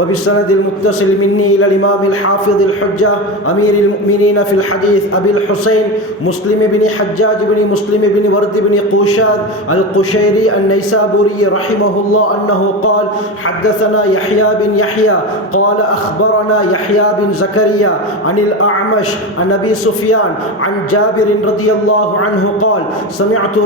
وبالسند المتصل مني إلى الإمام الحافظ الحجة أمير المؤمنين في الحديث أبي الحسين مسلم بن حجاج بن مسلم بن ورد بن قوشاد القشيري النيسابوري رحمه الله أنه قال حدثنا يحيى بن يحيى قال أخبرنا يحيى بن زكريا عن الأعمش عن أبي سفيان عن جابر رضي الله عنه قال سمعت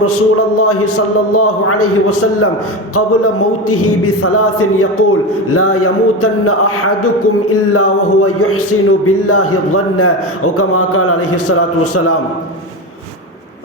رسول الله صلى الله عليه وسلم قبل موته بثلاث يقول لا يموتن أحدكم إلا وهو يحسن بالله الظن أو كما قال عليه الصلاة والسلام.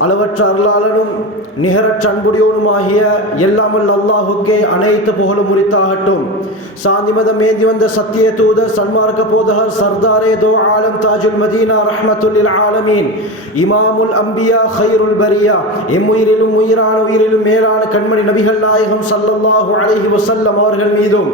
அளவற்ற அருளாளனும் நிகரற்ற அன்புடையோனுமாகிய எல்லாமல் அல்லாஹுக்கே அனைத்து புகழும் உரித்தாகட்டும். சாந்தி மதம் ஏந்தி வந்த சத்திய தூதர் சன்மார்க்க போதகர் சர்தாரே தோ ஆலம் தாஜுல் மதீனா ரஹ்மத்துல்லில் ஆலமீன் இமாமுல் அம்பியா ஹைருல் பரியா எம்முயிரிலும் உயிரான உயிரிலும் மேலான கண்மணி நபிகள் நாயகம் ஸல்லல்லாஹு அலைஹி வஸல்லம் அவர்கள் மீதும்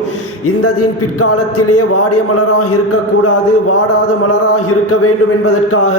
இந்த தீன் பிற்காலத்திலே வாடிய மலராக இருக்கக்கூடாது, வாடாத மலராக இருக்க வேண்டும் என்பதற்காக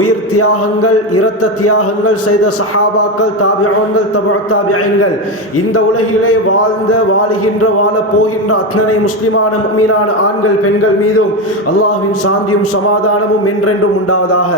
உயிர் தியாகங்கள் இரத்த தியாகங்கள் செய்த சஹாபாக்கள் தாபிஊன்கள் தபுஉ தாபிஈன்கள் இந்த உலகிலே வாழ்ந்த வாழுகின்ற வாழ போகின்ற அத்தனை முஸ்லிமான முஃமினான ஆண்கள் பெண்கள் மீதும் அல்லாஹ்வின் சாந்தியும் சமாதானமும் என்றென்றும் உண்டாவதாக.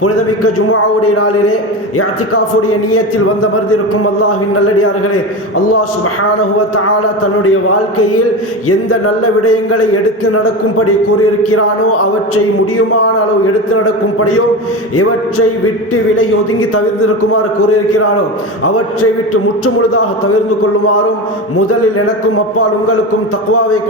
புனிதமிக்க ஜும்ஆவுடைய நாளிலே இஅ்திகாஃபுடைய நியத்தில் வந்தமர்ந்திருக்கும் அல்லாஹ்வின் நல்லடியார்களே, அல்லாஹ் சுப்ஹானஹு வ தஆலா தன்னுடைய வாழ்க்கையில் எந்த நல்ல விடயங்களை எடுத்து நடக்கும்படி கூறியிருக்கிறானோ அவற்றை முடியுமான அளவு எடுத்து நடக்கும்படியும் எவற்றை விட்டு விலகி ஒதுங்கி தவிர்ந்திருக்குமாறு கூறியிருக்கிறானோ அவற்றை விட்டு முற்றுமுழுதாக தவிர்ந்து கொள்ளுமாறும் முதலில் எனக்கும் அப்பால் உங்களுக்கும் தக்வாவை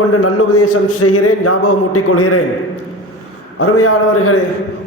கொண்டு நல்ல உபதேசம் செய்கிறேன், ஞாபகம் ஊட்டிக் கொள்கிறேன். அருமையானவர்களே,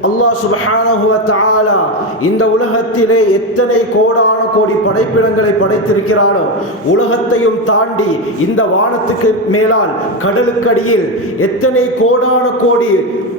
அல்லாஹ் சுப்ஹானஹு வ தஆலா இந்த உலகத்திலே எத்தனை கோடான கோடி படைப்பிடங்களை படைத்திருக்கிறானோ, உலகத்தையும் தாண்டி இந்த வானத்துக்கு மேலால் கடலுக்கடியில் எத்தனை கோடான கோடி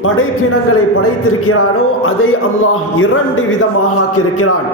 படைப்பினங்களை படைத்திருக்கிறானோ அதை அல்லாஹ் இரண்டு விதமாக ஆக்கியிருக்கிறான்.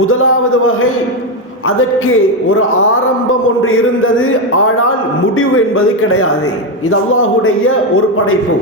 முதலாவது வகை, அதற்கு ஒரு ஆரம்பம் ஒன்று இருந்தது, ஆனால் முடிவு என்பது கிடையாது. இது அல்லாஹுடைய ஒரு படைப்பு.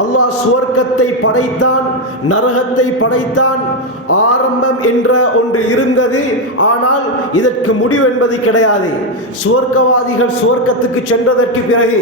அல்லாஹ் சுவர்க்கத்தை படைத்தான், நரகத்தை படைத்தான். ஆரம்பம் என்ற ஒன்று இருந்தது, ஆனால் இதற்கு முடிவு என்பது கிடையாது. சுவர்க்கவாதிகள் சுவர்க்கத்துக்கு சென்றதற்கு பிறகு,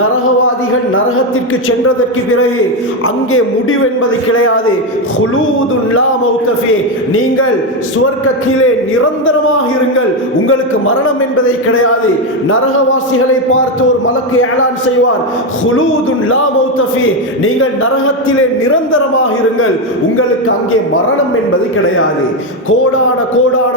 நரகவாதிகள் நரகத்திற்கு சென்றதற்கு பிறகு அங்கே முடிவு என்பது கிடையாது. ஹுலூதுன் லா மௌத ஃபீ, நீங்கள் சுவர்க்கத்திலே நிரந்தரமாக இருங்கள், உங்களுக்கு மரணம் என்பதை கிடையாது. நரகவாசிகளை பார்த்து ஒரு மலக்கு ஏலான் செய்வார், ஹுலூதுன் லா மௌத ஃபீ, நீங்கள் நரகத்திலே நிரந்தரமாக இருங்கள், உங்களுக்கு அங்கே மரணம் என்பது கிடையாது. கோடான கோடான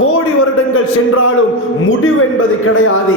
கோடி வருடங்கள் சென்றாலும் முடிவு என்பது கிடையாது.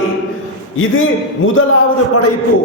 இது முதலாவது படைப்பு.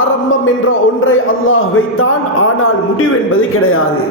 ஆரம்பம் என்ற ஒன்றை அல்லாஹ் வைத்தான், ஆனால் முடிவு என்பது கிடையாது.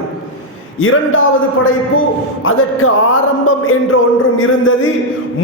இரண்டாவது படைப்பு, அதற்கு ஆரம்பம் என்ற ஒன்றும் இருந்தது,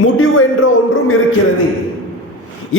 முடிவு என்ற ஒன்றும் இருக்கிறது.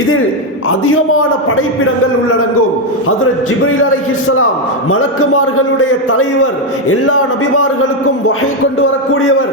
இதில் அதிகமான படைப்பிடங்கள் உள்ளடங்கும். ஹஜ்ரத் ஜிப்ரீல் அலைஹிஸ்ஸலாம் மலக்குமார்களுடைய தலைவர், எல்லா நபிமார்களுக்கும் வஹை கொண்டு வரக்கூடியவர்.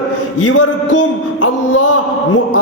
இவருக்கும் அல்லாஹ்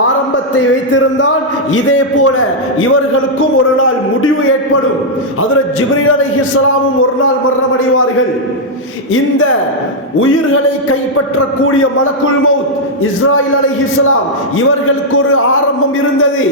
ஆரம்பத்தை வைத்திருந்தான். இதே போல இவர்களுக்கும் ஒரு நாள் முடிவு ஏற்படும். ஹஜ்ரத் ஜிப்ரீல் அலைஹிஸ்ஸலாமும் ஒரு நாள் மரணமடைவார்கள். இந்த உயிர்களை கைப்பற்றக்கூடிய மலக்குல் மௌத் இஸ்ராயில் அலைஹிஸ்ஸலாம், இவர்களுக்கு ஒரு ஆரம்பம் இருந்தது.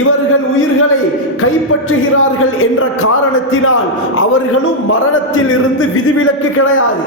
இவர்கள் உயிர்களை கைப்பற்றுகிறார்கள் என்ற காரணத்தினால் அவர்களும் மரணத்தில் இருந்து விதிவிலக்கு கிடையாது.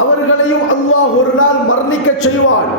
அவர்களையும் அல்லாஹ் ஒரு நாள் மரணிக்க செய்வான்.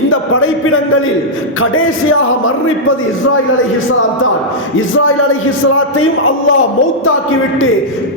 இந்த படைப்பிடங்களில் கடைசியாக மரணிப்பது இஸ்ராயில் அலைஹிஸ்ஸலாம் தான். இஸ்ராயில் அலைஹிஸ்ஸலாத்தையும் அல்லாஹ் மௌத்தாக்கிவிட்டு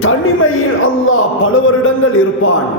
தனிமையில் அல்லாஹ் பல வருடங்கள் இருப்பான்.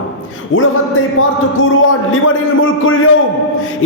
உலகத்தை பார்த்து கூறுவான், லிமனில் முல்குல் யௌம்,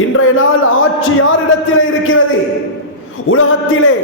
இன்றைய நாள் ஆட்சி யாரிடத்திலே இருக்கிறது? உலகத்திலே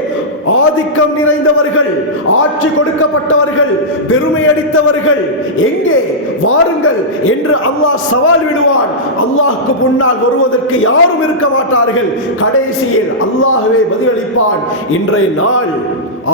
ஆதிக்கம் நிறைந்தவர்கள், ஆட்சி கொடுக்கப்பட்டவர்கள், பெருமை அடித்தவர்கள் எங்கே? வாருங்கள் என்று அல்லாஹ் சவால் விடுவான். அல்லாஹ்க்கு முன்னால் வருவதற்கு யாரும் இருக்க மாட்டார்கள். கடைசியில் அல்லாஹ்வே பதிலளிப்பான். இன்றைய நாள்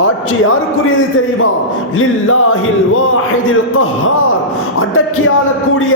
ஆட்சி யாருக்குரியது தெரியுமா? லில்லாஹில் வாஹிதில் கஹ்ஹார், அடக்கி ஆளக்கூடிய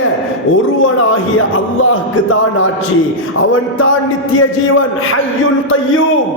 ஒருவனாகிய அல்லாஹ்க்கு தான் ஆட்சி. அவன் தான் நித்திய ஜீவன், ஹய்யுல் கய்யூம்.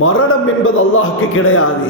மரணம் என்பது அல்லாஹ்க்கு கிடையாது.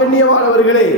கண்ணியமானவர்களே,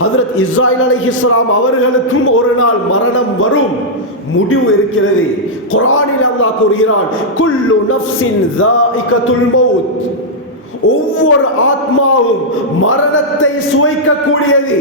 ஹஜ்ரத் இஸ்ராயில் அலைஹிஸ்ஸலாம் அவர்களுக்கும் ஒரு நாள் மரணம் வரும், முடிவு இருக்கிறது. குர்ஆனில் அல்லாஹ் கூறுகிறான், குல்லு நஃப்ஸின் ஸாயிகத்துல் மௌத், ஒவ்வொரு ஆத்மாவும் மரணத்தை சுவைக்கக்கூடியது.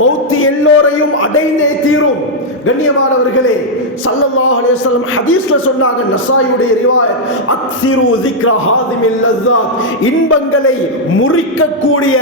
மௌத் எல்லோரையும் அடைந்தே தீரும். கண்ணியமானவர்களே, ஸல்லல்லாஹு அலைஹி வஸல்லம் ஹதீஸ்ல சொன்னாங்க, நசாயியுடைய ரிவாயத், அக்ஸிரு ஸிக்ர ஹாதிமில் லஸ்ஸாத், இன்பங்களை முறிக்கக்கூடிய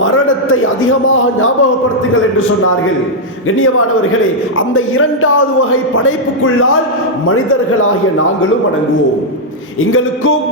மரணத்தை அதிகமாக ஞாபகப்படுத்துங்கள் என்று சொன்னார்கள். கண்ணியமானவர்களே, அந்த இரண்டாவது வகை படைப்புக்குள்ளால் மனிதர்களாகிய நாங்களும் அடங்குவோம். எங்களுக்கும்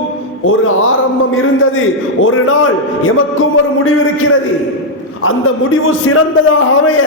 ஒரு ஆரம்பம் இருந்தது, ஒரு நாள் எமக்கும் ஒரு முடிவு இருக்கிறது. அந்த முடிவு சிறந்ததாக அமைய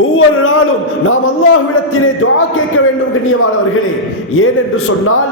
ஒவ்வொரு நாளும் நாம் அல்லாஹ்விடத்திலே துஆ கேட்க வேண்டும். கண்ணியமானவர்களே, ஏனென்று சொன்னால்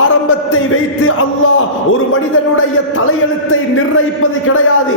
ஆரம்பத்தை வைத்து அல்லாஹ் ஒரு மனிதனுடைய தலையெழுத்தை நிர்ணயிப்பது கிடையாது.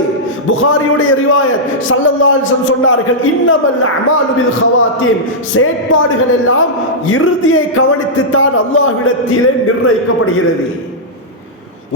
புகாரியுடைய ரிவாயத், ஸல்லல்லாஹு அலைஹி வஸல்லம் சொன்னார்கள், இன்னமல் அமாலு பில் ஹவாத்தீம், செயற்பாடுகள் எல்லாம் இறுதியை கவனித்து தான் அல்லாஹ்விடத்திலே நிர்ணயிக்கப்படுகிறது.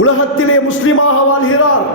உலகத்திலே முஸ்லிமாக வாழ்கிறார்,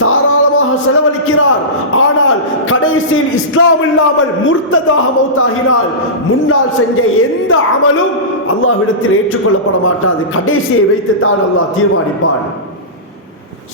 தாராளமாக செலவழிக்கிறார். ஆனால் கடைசியில் இஸ்லாம் இல்லாமல் முர்த்ததாக மௌத்தாகினால் முன்னால் செஞ்ச எந்த அமலும் அல்லாஹ்விடத்தில் ஏற்றுக்கொள்ளப்பட மாட்டாது. கடைசியை வைத்து தான் அல்லாஹ் தீர்மானிப்பான்.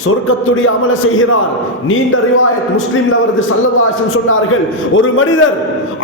சொர்க்கத்துடைய அமல செய்கிறார். நீண்ட ரிவாயத் முஸ்லிம்ல வருது. ஸல்லல்லாஹு அலைஹி வஸல்லம் சொன்னார்கள், ஒரு மனிதர்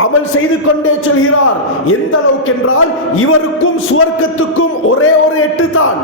அமல் செய்து கொண்டே செல்கிறார். எந்த அளவுக்கு என்றால், இவருக்கும் சுவர்க்கத்துக்கும் ஒரே ஒரு எட்டு தான்.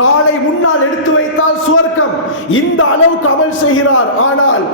காலை முன்னால் எடுத்து வைத்தால் சுவர்க்கம். இந்த அளவுக்கு அமல் செய்கிறார். ஆனால்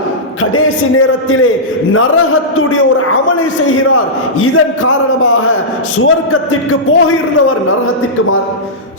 கடைசி நேரத்திலே நரகத்துடைய ஒரு அமலை செய்கிறார். இதன் காரணமாக சுவர்க்கத்திற்கு போகிருந்தவர் நரகத்திற்கு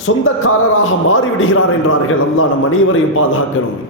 சொந்தக்காரராக மாறிவிடுகிறார் என்றார்கள். அல்லாஹ் நம் அனைவரையும் பாதுகாக்கணும்.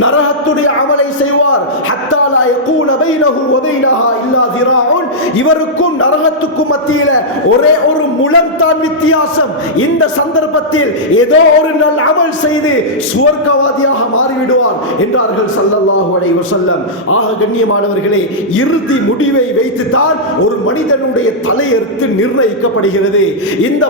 நரகத்துடைய அமலை செய்வார். ஹத்தா லா யகூன பைனஹு வ பைனஹா இல்லா திராஉன், இவருக்கும் நரகத்துக்கும் மத்தியில ஒரே ஒரு முழம் தான் வித்தியாசம். இந்த சந்தர்ப்பத்தில் ஏதோ ஒரு நல்ல அமல் செய்து சுவர்க்கவாதியாக மாறிவிடுவார் என்றார்கள் ஸல்லல்லாஹு அலைஹி வஸல்லம். ஆக கண்ணியமானவர்களே, இறுதி முடிவை வைத்து தான் ஒரு மனிதனுடைய தலையெழுத்து நிர்ணயிக்கப்படுகிறது. இந்த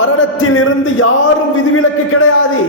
மரணத்தில் இருந்து யாரும் விதிவிலக்கு கிடையாது.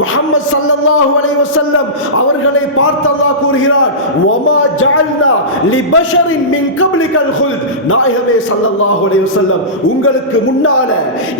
முஹம்மது ஸல்லல்லாஹு அலைஹி வஸல்லம் அவர்களை பார்த்து அல்லாஹ் கூறுகிறார், வமா ஜஅல்னா லிபஷரின் மின் கப்லிகல் குல்த், நாயகமே ஸல்லல்லாஹு அலைஹி வஸல்லம், உங்களுக்கு முன்னால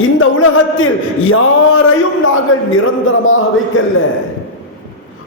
இந்த உலகத்தில் யாரையும் நாங்கள் நிரந்தரமாக வைக்கல.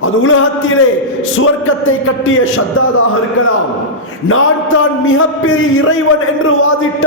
அது உலகத்திலே சுவர்க்கத்தை கட்டிய ஷத்தாதாக இருக்கலாம், நான் தான் மிகப்பெரிய இறைவன் என்று வாதிட்ட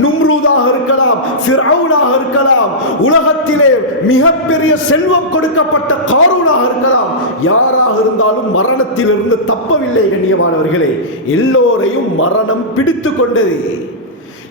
நும்ரூதாக இருக்கலாம், ஃபிரௌனாக இருக்கலாம், உலகத்திலே மிகப்பெரிய செல்வம் கொடுக்கப்பட்ட காரூனாக இருக்கலாம். யாராக இருந்தாலும் மரணத்திலிருந்து தப்பவில்லை. கண்ணியமானவர்களே, எல்லோரையும் மரணம் பிடித்து கொண்டது.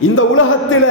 இந்த உலகத்தில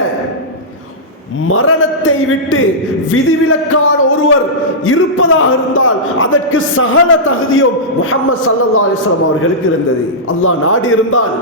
மரணத்தை விட்டு விதிவிலக்கான ஒருவர் இருப்பதாக இருந்தால் அதற்கு சகல தகுதியும் முஹம்மது ஸல்லல்லாஹு அலைஹி வஸல்லம் அவர்களுக்கு இருந்தது. அல்லாஹ் நாடி இருந்தால்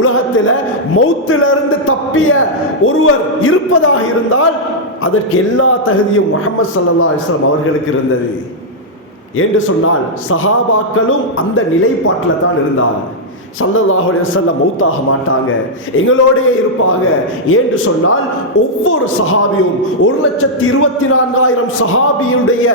உலகத்தில் மௌத்திலிருந்து தப்பிய ஒருவர் இருப்பதாக இருந்தால் அதற்கு எல்லா தகுதியும் முஹம்மது ஸல்லல்லாஹு அலைஹி வஸல்லம் அவர்களுக்கு இருந்தது. என்று சொன்னால் சஹாபாக்களும் அந்த நிலைப்பாட்டில் தான் இருந்தாங்க. ஸல்லல்லாஹு அலைஹி வஸல்லம் மௌத்தாக மாட்டாங்க, எங்களோடே இருப்பாங்க என்று சொன்னால் ஒவ்வொரு சஹாபியும் 1,24,000 சஹாபியுடைய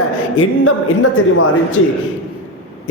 எண்ணம் என்ன தெரியுமா இருந்துச்சு?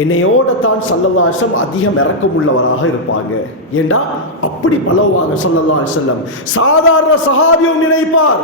என்னையோட தான் ஸல்லல்லாஹு அலைஹி வஸல்லம் அதிகம் இரக்கம் உள்ளவராக இருப்பாங்க. ஏண்டா அப்படி பலவாங்க ஸல்லல்லாஹு அலைஹி வஸல்லம். சாதாரண சஹாபியும் நினைப்பார்,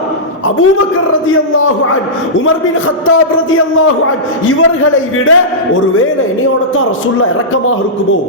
அபூபக்கர் ரலியல்லாஹு அன்ஹு, உமர் பின் கத்தாப் ரலியல்லாஹு அன்ஹு, இவர்களை விட ஒருவேளை என்னையோட தான் ரசூலுல்லாஹ் இரக்கமாக இருக்குமோ,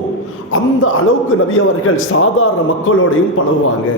அந்த அளவுக்கு நபி அவர்கள் சாதாரண மக்களோடையும் பழகுவாங்க.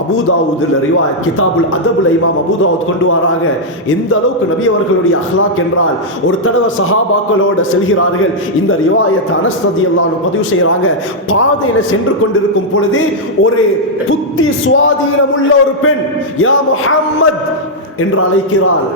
அபூதாவுதுல் ரிவாயத் கிதாபுல் அதபுல் இமாம் அபூதாவுத் கொண்டு வராங்க. எந்த அளவுக்கு நபி அவர்களுடைய அஹ்லாக் என்றால், ஒரு தடவை சஹாபாக்களோட செல்கிறார்கள். இந்த ரிவாயத் அனஸ் ரலியல்லாஹு அன்ஹு பதிவு செய்யறாங்க. பாதையில சென்று கொண்டிருக்கும் பொழுது ஒரு புத்தி சுவாதீனமுள்ள ஒரு பெண் யா முஹம்மத் என்று அழைக்கிறாள்.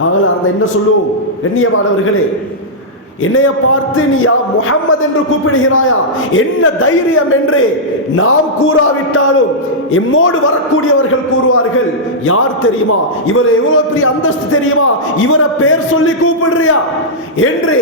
நாங்கள் அந்த என்ன சொல்லுவோம்? கண்ணியமானவர்களே, என்னைய பார்த்து நீ யா முஹம்மது என்று கூப்பிடுகிறாயா? என்ன தைரியம் என்று நாம் கூறாவிட்டாலும் எம்மோடு வரக்கூடியவர்கள் கூறுவார்கள், யார் தெரியுமா, இவர் எவ்வளவு பெரிய அந்தஸ்து தெரியுமா, இவரை பேர் சொல்லி கூப்பிடுறியா என்று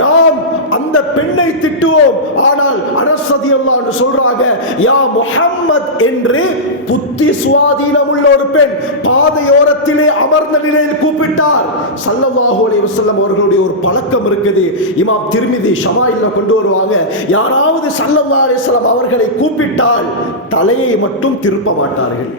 நாம் அந்த பெண்ணை திட்டுவோம். ஆனால் அனஸ் ரலியல்லாஹு அன்ஹு சொல்றாங்க, யா முஹம்மத் என்று புத்தி சுவாதீனம் உள்ள ஒரு பெண் பாதையோரத்திலே அமர்ந்த நிலையில் கூப்பிட்டார். ஸல்லல்லாஹு அலைஹி வஸல்லம் அவர்களுடைய ஒரு பழக்கம் இருக்குது. இமாம் திர்மிதி ஷமாயில்ல கொண்டு வருவாங்க, யாராவது ஸல்லல்லாஹு அலைஹி வஸல்லம் அவர்களை கூப்பிட்டால் தலையை மட்டும் திருப்ப மாட்டார்கள்.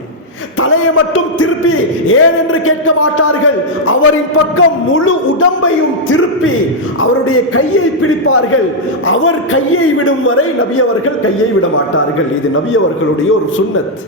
தலையை மட்டும் திருப்பி ஏன் என்று கேட்க மாட்டார்கள். அவரின் பக்கம் முழு உடம்பையும் திருப்பி அவருடைய கையை பிடிப்பார்கள். அவர் கையை விடும் வரை நபி அவர்கள் கையை விட மாட்டார்கள். இது நபி அவர்களுடைய ஒரு சுன்னத்.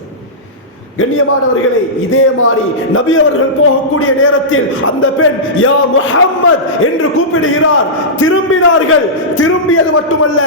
கண்ணியமானவர்களே, இதே மாதிரி நபி அவர்கள் போகக்கூடிய நேரத்தில் அந்த பெண் யா முஹம்மத் என்று கூப்பிடுகிறார். திரும்பினார்கள். திரும்பியது மட்டுமல்ல,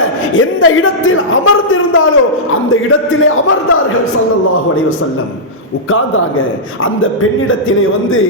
எந்த இடத்தில் அமர்ந்திருந்தாலோ அந்த இடத்திலே அமர்ந்தார்கள். ஸல்லல்லாஹு அலைஹி வஸல்லம் உட்கார்ந்தாங்க. அந்த பெண்ணிடத்திலே வந்து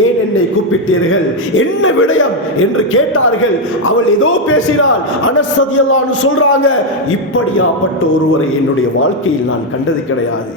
ஏன் என்னை கூப்பிட்டீர்கள், என்ன விடயம் என்று கேட்டார்கள். அவள் ஏதோ பேசினாள். அனஸ் ரலியல்லாஹு அன்ஹு சொல்றாங்க, இப்படியாப்பட்ட ஒருவரை என்னுடைய வாழ்க்கையில் நான் கண்டது கிடையாது.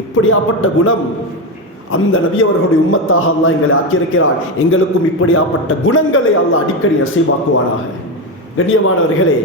இப்படியாப்பட்ட குணம் அந்த நபி அவர்களுடைய உம்மத்தாக அல்லாஹ் எங்களை ஆக்கியிருக்கிறார். எங்களுக்கும் இப்படியாப்பட்ட குணங்களை அல்லாஹ் அடிக்கடி நசீபாக்குவானாக. கண்ணியமானவர்களே,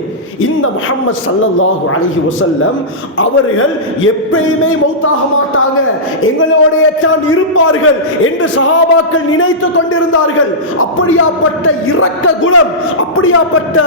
இந்த முஹம்மது ஸல்லல்லாஹு அலைஹி வஸல்லம் அவர்கள் எப்பயுமே மௌத்தாக மாட்டாங்க, எங்களோடைய தான் இருப்பார்கள் என்று சஹாபாக்கள் நினைத்து கொண்டிருந்தார்கள். அப்படியாப்பட்ட இரக்க குணம், அப்படியாப்பட்ட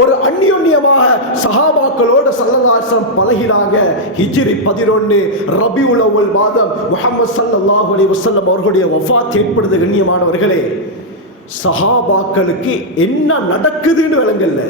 ஒரு அந்யோன்யமாக சஹாபாக்களோடு ஸல்லல்லாஹு அலைஹி வஸல்லம் பழகினாங்க. ஹிஜ்ரி 11 ரபியுல் அவ்வல் மாதம் முஹம்மது ஸல்லல்லாஹு அலைஹி வஸல்லம் அவர்களுடைய வஃபாத் ஏற்படுது. கண்ணியமானவர்களே, சஹாபாக்களுக்கு என்ன நடக்குதுன்னு விளங்கல்ல.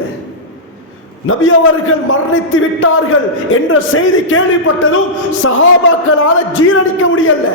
நபி அவர்கள் மரணித்து விட்டார்கள் என்ற செய்தி கேள்விப்பட்டதும் சஹாபாக்களால் ஜீரணிக்க முடியல.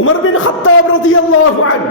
உமர் பின் கத்தாப் ரலியல்லாஹு அன்ஹு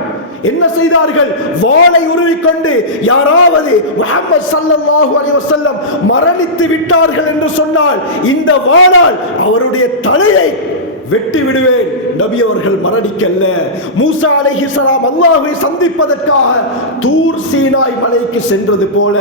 என்ன செய்தார்கள்? வாளை உருவிக்கொண்டு யாராவது முஹம்மது ஸல்லல்லாஹு அலைஹி வஸல்லம் மரணித்து விட்டார்கள் என்று சொன்னால் இந்த வாளால் அவருடைய தலையை வெட்டி விடுவேன். நபி அவர்கள் மரணிக்கல்ல. மூசா அலைஹிஸ்ஸலாம் அல்லாஹ்வை சந்திப்பதற்காக தூர் சீனாய் மலைக்கு சென்றது போல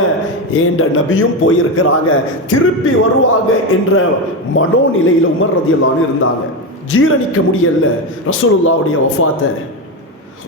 ஏண்ட நபியும் போயிருக்கிறாங்க, திருப்பி வருவாங்க என்ற மனோநிலையில் உமர் ரலியல்லாஹு அன்ஹு இருந்தாங்க. ஜீரணிக்க முடியல ரசூலுல்லாஹ்வுடைய வஃபாத்தை.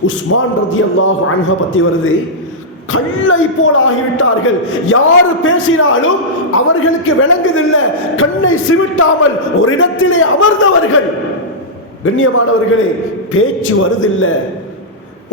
உஸ்மான் ரலியல்லாஹு அன்ஹு பத்தி வருது, கல்லை போல் ஆகிவிட்டார்கள். யாரு பேசினாலும் அவர்களுக்கு விளங்குதில்லை. கண்ணை சிமிட்டாமல் ஒரு இடத்திலே அமர்ந்தவர்கள். கண்ணியமானவர்களே, பேச்சு வருதில்லை.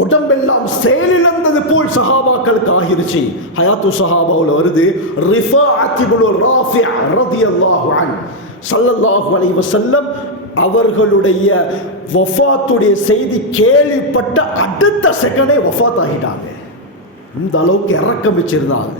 உடம்பெல்லாம் செயலிழந்தது போல் சஹாபாக்களுக்கு ஆகிருச்சு. ஹயாத்து சஹாபாவுல வருது, ரிஃபாஅத் இப்னு ராஃபி' ரலியல்லாஹு அன்ஹு ஸல்லல்லாஹு அலைஹி வஸல்லம் அவர்களுடைய வஃபாத்துடைய செய்தி கேள்விப்பட்ட அடுத்த செகண்டே வஃபாத் ஆகிட்டாங்க. இந்த அளவுக்கு இறக்கம் வச்சிருந்தாங்க.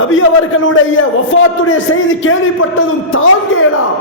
நபி அவர்களுடைய வஃபாத்துடைய செய்தி கேள்விப்பட்டதும் தாங்கலாம்,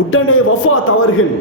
உடனே வஃபாத் அவர்கள்.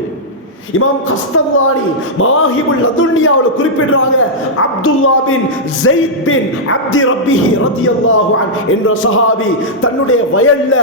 இமாம் கஸ்தல்லானி மாஹிபுல் லதுன்னியாவுல குறிப்பிடுறாங்க, அப்துல்லா பின் ஸைத் பின் அப்தி ரப்பிஹி ரலியல்லாஹு அன்ஹு என்ற சஹாபி தன்னுடைய வயல்ல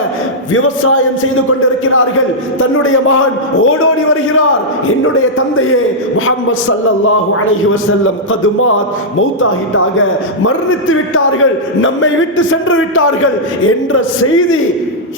விவசாயம் செய்து கொண்டிருக்கிறார்கள். தன்னுடைய மகன் ஓடோடி வருகிறார், என்னுடைய தந்தையே முஹம்மது ஸல்லல்லாஹு அலைஹி வஸல்லம் கதுமாத் மௌத்தாகிட்டாங்க, மரணித்து விட்டார்கள், நம்மை விட்டு சென்று விட்டார்கள் என்ற செய்தி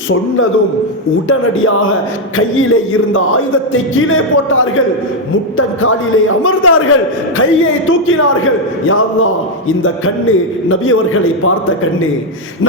சொன்னதும் உடனடியாக கையிலே இருந்த ஆயுதத்தை கீழே போட்டார்கள், முட்டங்காலிலே அமர்ந்தார்கள், கையை தூக்கினார்கள். யா அல்லாஹ், இந்த கண்ணு நபி அவர்களை பார்த்த கண்ணு,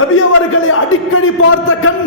நபி அவர்களை அடிக்கடி பார்த்த கண்.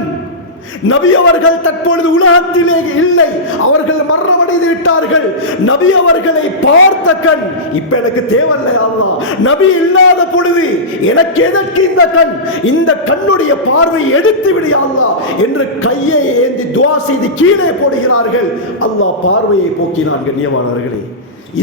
நபி அவர்கள் தற்பொழுது உலகத்திலே இல்லை, அவர்கள் மரணமடைந்து விட்டார்கள். நபி அவர்களை பார்த்த கண் இப்ப எனக்கு தேவையில்லை அல்லாஹ், நபி இல்லாத பொழுது எனக்கு எதற்கு இந்த கண், இந்த கண்ணுடைய பார்வை எடுத்து விடு அல்லாஹ் என்று கையை ஏந்தி துஆ செய்து கீழே போடுகிறார்கள். அல்லாஹ் பார்வையை போக்கினான். கண்ணியமானவர்களே,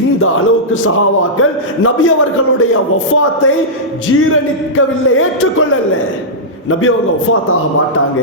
இந்த அளவுக்கு சஹாபாக்கள் நபி அவர்களுடைய வஃபாத்தை ஜீரணிக்கவில்லை, ஏற்றுக்கொள்ளல. நபி அவங்க வஃபாத் ஆக மாட்டாங்க.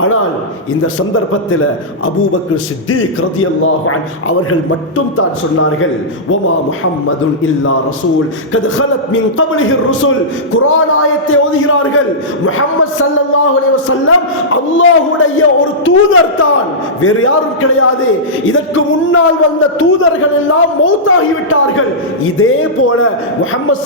ஆனால் இந்த சந்தர்ப்பத்தில் அபூபக்கர் சித்தீக் ரலியல்லாஹு அன்ஹு அவர்கள் மட்டும் தான் சொன்னார்கள், வமா முஹம்மதுன் இல்லா ரசூல் கத் ஹலத் மின் கப்லிஹி ருசுல். குர்ஆன் ஆயத்தை ஓதுகிறார்கள், முஹம்மது ஸல்லல்லாஹு அலைஹி வஸல்லம் அல்லாஹ்வுடைய ஒரு தூதர் தான், வேறு யாரும் கிடையாது. இதற்கு முன்னால் வந்த தூதர்கள் எல்லாம் மௌத்தாகி விட்டார்கள். இதே போல முஹம்மது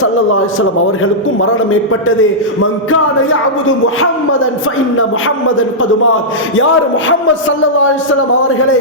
ஸல்லல்லாஹு அலைஹி வஸல்லம் அவர்களுக்கும் மரணம் ஏற்பட்டது. மன் கான யஅபுது முஹம்மதன் ஃபஇன்ன முஹம்மதன் கத் மாத். யார் முஹம்மது ஸல்லல்லாஹு அலைஹி வஸல்லம் அவர்களை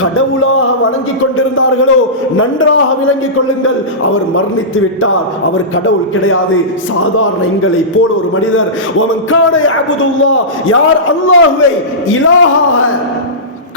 கடவுளாக வணங்கிக் கொண்டிருந்தார்களோ நன்றாக விளங்கிக் கொள்ளுங்கள், அவர் மரணித்து விட்டார், அவர் கடவுள் கிடையாது, சாதாரண எங்களை போல ஒரு மனிதர். வமன் கான யஅபுதுல்லாஹ், யார் அல்லாஹ்வை இலாஹாக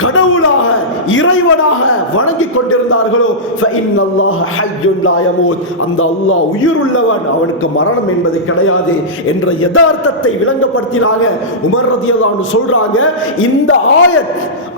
கடவுளாக இறைவனாக வணங்கிக் கொண்டிருந்தார்களோ அந்த அல்லாஹ் உயிருள்ளவன், அவனுக்கு மரணம் என்பது கிடையாது என்ற யதார்த்தத்தை விளங்கப்படுத்தினாங்க. உமர் ரலியல்லாஹு அன்ஹு சொல்றாங்க, இந்த ஆயத்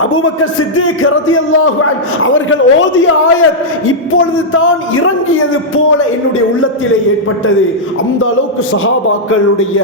அபூபக்கர் சித்திக் ரலியல்லாஹு அன்ஹு அவர்கள் ஓதிய ஆயத் இப்பொழுது தான் இறங்கியது போல என்னுடைய உள்ளத்திலே ஏற்பட்டது. அந்த அளவுக்கு சஹாபாக்களுடைய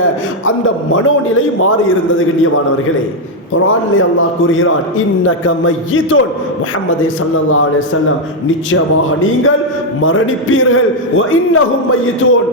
அந்த மனோநிலை மாறி இருந்தது. கண்ணியமானவர்களே, குர்ஆனிலே அல்லாஹ் கூறுகிறான், இன்னக மய்யிதுன், முஹம்மதே ஸல்லல்லாஹு அலைஹி வஸல்லம் நிச்சயமாக நீங்கள் மரணிப்பீர்கள். வ இன்னஹும் மய்யிதுன்,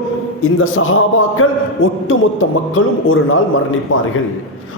இந்த சஹாபாக்கள் ஒட்டுமொத்த மக்களும் ஒரு நாள் மரணிப்பார்கள்.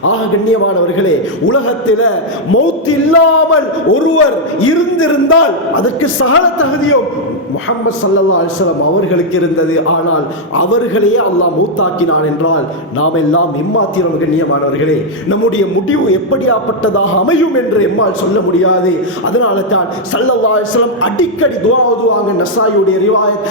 ஆக கண்ணியமானவர்களே, உலகத்தில் மௌத் இல்லாமல் ஒருவர் இருந்திருந்தால் அதற்கு சகல தகுதியும் முஹம்மது ஸல்லல்லாஹு அலைஹி வஸல்லம் அவர்களுக்கு இருந்தது. ஆனால் அவர்களையே அல்லாஹ் மௌத்தாக்கினான் என்றால் நாம் எல்லாம் எம்மாத்திரம். கண்ணியமானவர்களே, நம்முடைய முடிவு எப்படியாப்பட்டதாக அமையும் என்று எம்மால் சொல்ல முடியாது. அதனால தான் ஸல்லல்லாஹு அலைஹி வஸல்லம் அடிக்கடி துஆ ஓதுவாங்க. நஸாயியுடைய ரிவாயத்,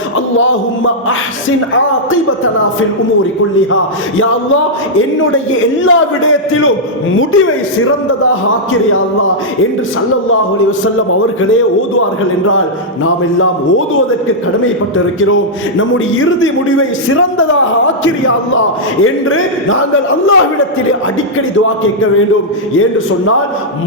அல்லாஹும்ம அஹ்ஸின் ஆகிபதனா ஃபில் உமூரி குல்லிஹா, யா அல்லாஹ் என்னுடைய எல்லா விடயத்திலும் முடிவை சிறந்ததாக ஆக்கிறியா அல்லாஹ் என்று ஸல்லல்லாஹு அலைஹி வஸல்லம் அவர்களே ஓதுவார்கள் என்றால் நாம் எல்லாம் ஓதுவதற்கு கடமைப்பட்டிருக்கிறோம். நம்முடைய இறுதி முடிவை சிறந்ததாக ஆக்கிறியா அல்லாஹ் என்று நாங்கள் அல்லாஹ்விடத்திலே அடிக்கடி துஆ கேட்க வேண்டும். என்று சொன்னால்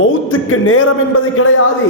மௌத்துக்கு நேரம் என்பது கிடையாது.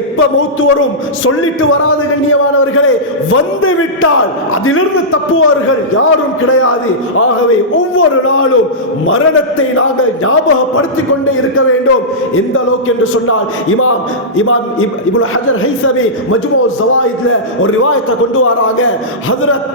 எப்ப மௌத்து வரும் சொல்லிட்டு வராது. கண்ணியமானவர்களே, வந்து விட்டால் அதிலிருந்து தப்புவார்கள் யாரும் கிடையாது. ஆகவே ஒவ்வொரு நாளும் மரணத்தை நாங்கள் ஞாபகப்படுத்திக் கொண்டே இருக்க வேண்டும். எந்த அளவுக்கு என்று சொன்னால் இமாம் இப்னு ஹஜர் ஹைஸமி மஜ்மூ ஸவாயித்ல ஒரு ரிவாயத்தை கொண்டு வராங்க. ஹஜ்ரத்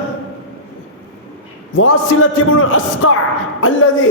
வாசிலத் இப்னு அஸ்கா அல்லது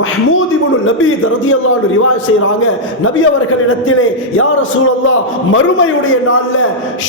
மஹ்மூத் இப்னு லபீத் ரலியல்லாஹு அன்ஹு ரிவாயத் செய்றாங்க, நபி அவர்களிடத்திலே யா ரசூலல்லாஹ் மறுமையுடைய நாள்ல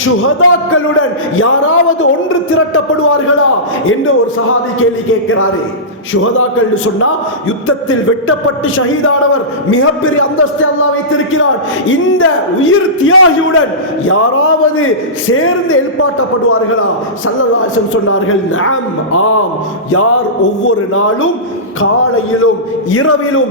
ஷுஹதாக்களுடன் யாராவது ஒன்று திரட்டப்படுவார்களா என்று ஒரு சஹாபி கேள்வி கேட்கிறாரு. ஷுஹதாக்கள் சொன்னா யுத்தத்தில் வெட்டப்பட்டு ஷஹீதானவர், மிகப்பெரிய அந்தஸ்தை அல்லாஹ் வைத்திருக்கிறார். இந்த உயிர் தியாகியுடன் யாராவது சேர்ந்து எழுப்பாட்டப்படுவார்களா? ஸல்லல்லாஹு அலைஹி வஸல்லம் சொன்னார்கள், நஅம், ஆம். யார் ஒவ்வொரு நாளும் காலையிலும் இரவிலும்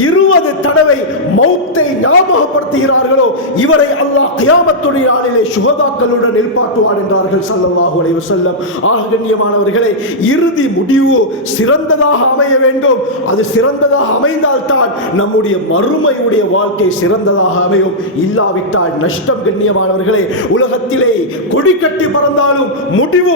20 தடவை மௌத்தை ஞாபகப்படுத்துகிறார்களோ இவரை அல்லாஹ் கியாமத்துடைய நாளிலே ஷுஹதாக்களுடன் எழுப்பாட்டுவான் என்றார்கள் ஸல்லல்லாஹு அலைஹி வஸல்லம். ஆக கண்ணியமானவர்களே, இறுதி முடிவு சிறந்ததாக அமைய வேண்டும். அது சிறந்ததாக அமைந்தால்தான் நம்முடைய மறுமையுடைய வாழ்க்கை சிறந்ததாக அமையும். இல்லாவிட்டால் நஷ்டம். கண்ணியமானவர்களே, உலகத்திலே கொடி கட்டி பறந்தாலும் முடிவு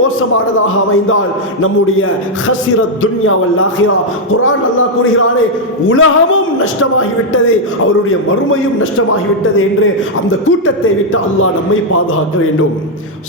மோசமானதாக அமைந்தால் நம்முடைய ஹஸிரத் துன்யா வல் ஆகிரா, குர்ஆன் அல்லாஹ் கூறுகிறானே, உலகமும் நஷ்டமாகிவிட்டது, அவருடைய மறுமையும் நஷ்டமாகிவிட்டது என்று அந்த கூட்டத்தை விட்டு அல்லாஹ் நம்மை பாதுகாக்க வேண்டும்.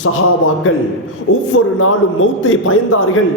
சஹாபாக்கள் ஒவ்வொரு நாளும் மௌத்தை பயந்தார்கள்.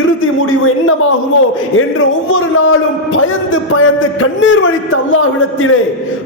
இறுதி முடிவு என்னமாகுமோ என்று ஒவ்வொரு நாளும் பயந்து பயந்து கண்ணீர் வடித்து அல்லாஹ்விடத்திலே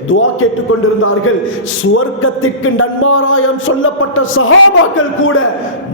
துஆ கேட்டுக் கொண்டிருந்தார்கள். சுவர்க்கத்திற்கு நன்மாராயம் சொல்லப்பட்ட சஹாபாக்கள் கூட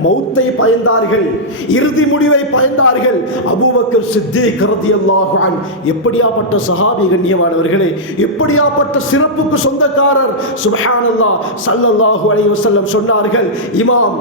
மௌத்தை பயந்தார்கள், இறுதி முடிவை பயந்தார்கள். அபூபக்கர் சித்திக் ரலியல்லாஹு அன்ஹு எப்படியாப்பட்ட சஹாபி கண்ணியமானவர்களே, எப்படியாப்பட்ட சிறப்புக்கு சொந்தக்காரர். சுப்ஹானல்லாஹ், ஸல்லல்லாஹு அலைஹி வஸல்லம் சொன்னார்கள். இமாம்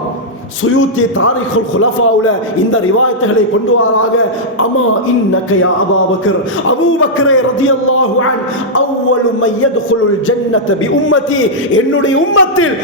சுயூத்தி தாரிகுல் குலஃபாவுல இந்த ரிவாயத்துகளை கொண்டு வராங்க. அமா இன்னக யா அபூபக்கர், அபூபக்கரே ரலியல்லாஹு அன்ஹு, அவ்வலு மன் யத்குலுல் ஜன்னத பி உம்மதி, என்னுடைய உம்மத்தில்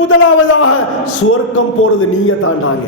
முதலாவதாக சுவர்க்கம் போறது நீங்க தாண்டாங்க.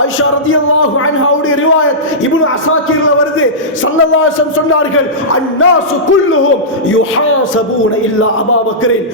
ஆயிஷா ரலியல்லாஹு அன்ஹாவுடைய ரிவாயத் இப்னு அஸாகிர்ல வருது. ஸல்லல்லாஹு அலைஹி வஸல்லம் சொன்னார்கள், அன்னாசு குல்லுஹும் யுஹாஸபூன இல்லா அபூபக்கரின்,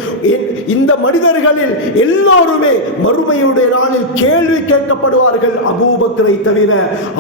இந்த மனிதர்களில் எல்லோருமே மறுமையுடைய நாளில் கேள்வி கேட்கப்படுவார்கள் அபூபக்கரை தவிர.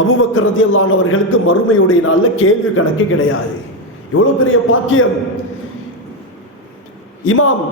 அபூபக்கர் ரலியல்லாஹு அன்ஹு அவர்களுக்கு மறுமையுடைய நாளில் கேள்வி கணக்கு கிடையாது. எவ்வளவு பெரிய பாக்கியம். இமாம்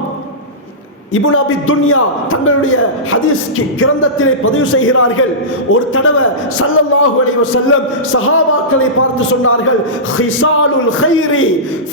இப்னு அபி துன்யா தங்களுடைய ஹதீஸ் கிரந்தத்திலே பதிவு செய்கிறார்கள். ஒரு தடவை ஸல்லல்லாஹு அலைஹி வஸல்லம் சஹாபாக்களை பார்த்து சொன்னார்கள், ஹிசாலுல் கைரி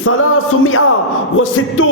360,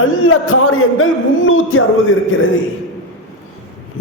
நல்ல காரியங்கள் 360 இருக்கிறது.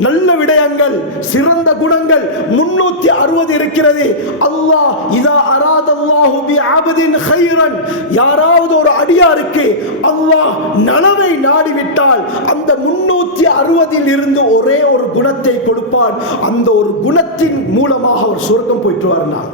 நல்ல விடயங்கள், சிறந்த குணங்கள் 360 இருக்கிறது. அல்லாஹ் இதா அராதல்லாஹு பி அப்தின் கைரன், யாராவது ஒரு அடியாருக்கு அல்லாஹ் நலவை நாடிவிட்டால் அந்த 360 இருந்து ஒரே ஒரு குணத்தை கொடுப்பான். அந்த ஒரு குணத்தின் மூலமாக அவர் சொர்க்கம் போயிட்டு வரலாம்.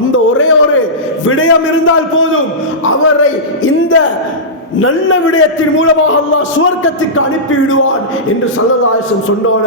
அந்த ஒரே ஒரு விடயம் இருந்தால் போதும், அவரை இந்த நல்ல விடயத்தின் மூலமாக அல்லாஹ் சுவர்க்கத்துக்கு அனுப்பி விடுவான் என்று ஸல்லல்லாஹு அலைஹி வஸல்லம் சொன்னோட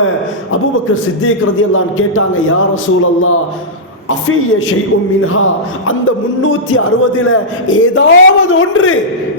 அபூபக்கர் சித்திக் ரலியல்லாஹு அன்ஹு கேட்டாங்க, யா ரசூலல்லாஹ் அஃபிய ஷைஉம் மின்ஹா, அந்த 360ல ஏதாவது ஒன்று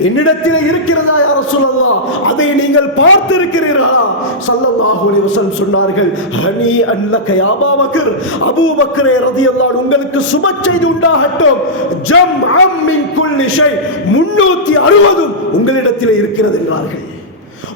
என்னிடத்தில் இருக்கிறதா யா ரசூலல்லாஹ், அதை நீங்கள் பார்த்திருக்கிறீர்களா? ஸல்லல்லாஹு அலைஹி வஸல்லம் சொன்னார்கள், ஹனி அன்லக யா அபூபக்கர், அபூபக்கரே ரலியல்லாஹு அன்ஹு உங்களுக்கு சுப செய்தி உண்டாகட்டும். ஜம்அம் மின் குல்லி ஷை, 360 உங்களிடத்தில் இருக்கிறது என்றார்கள்.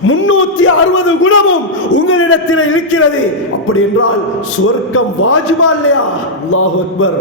360 குணமும் உங்களிடத்தில் இருக்கிறது. அப்படி என்றால் சுவர்க்கம் வாஜிபா இல்லையா? அல்லாஹு அக்பர்.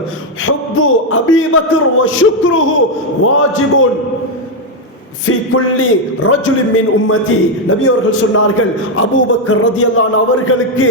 ஹுப்பு அபீ பக்கர் வ ஷுக்ருஹு வாஜிபுன் ஃபீ குல்லி ரஜுலின் மின் உம்மதி. நபி அவர்கள் சொன்னார்கள், அபூபக்கர் ரலியல்லாஹு அன்ஹு அவர்களுக்கு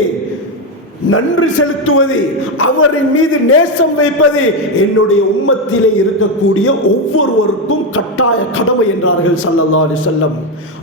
நன்றி செலுத்துவது, அவரின் மீது நேசம் வைப்பது என்னுடைய உம்மத்திலே இருக்கக்கூடிய ஒவ்வொருவருக்கும் கட்டாய கடமை என்றார்கள் ஸல்லல்லாஹு அலைஹி வஸல்லம்.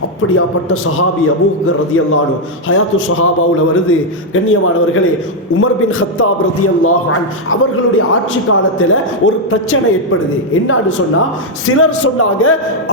அப்படியாப்பட்ட சஹாபி அபூபக்கர் ரலியல்லாஹு அன்ஹு ஹயாத்து சஹாபாவுல வருது. கண்ணியமானவர்களே, உமர் பின் கத்தாப் ரலியல்லாஹு அன்ஹு அவர்களுடைய ஆட்சி காலத்தில் ஒரு பிரச்சனை ஏற்படுது. என்னன்னு சொன்னா, சிலர் சொன்னாங்க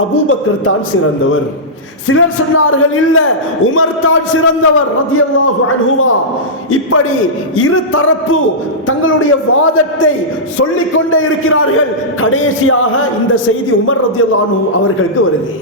அபூபக்கர் தான் சிறந்தவர், சிலர் சொன்னார்கள் இல்ல உமர் தான் சிறந்தவர் ரலியல்லாஹு அன்ஹுமா. இப்படி இரு தரப்பு தங்களுடைய வாதத்தை சொல்லிக் கொண்டே இருக்கிறார்கள். கடைசியாக இந்த செய்தி உமர் ரலியல்லாஹு அன்ஹு அவர்களுக்கு வருது.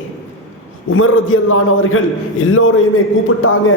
உமர் ரலியல்லாஹு அன்ஹு அவர்கள் எல்லோரையுமே கூப்பிட்டாங்க,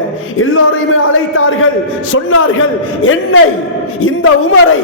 எல்லோரையுமே அழைத்தார்கள். சொன்னார்கள், என்னை இந்த உமரை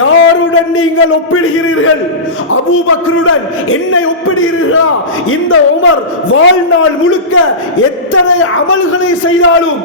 யாருடன் நீங்கள் ஒப்பிடுகிறீர்கள்? அபூபக்கருடன் என்னை ஒப்பிடுகிறீர்களா? இந்த உமர் வாழ்நாள் முழுக்க எத்தனை அமல்களை செய்தாலும்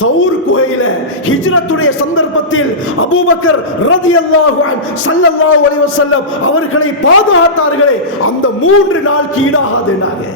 சௌர் குகையில ஹிஜ்ரத்துடைய சந்தர்ப்பத்தில் அபூபக்கர் ரலியல்லாஹு அன்ஹு ஸல்லல்லாஹு அலைஹி வஸல்லம் அவர்களை பாதுகாத்தார்களே, அந்த 3 நாளுக்கு ஈடாகாதுனாங்க.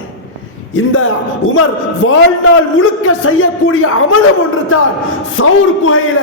இந்த உமர் வாழ்நாள் முழுக்க செய்யக்கூடிய அமலம் ஒன்று தான். சௌர் குகையில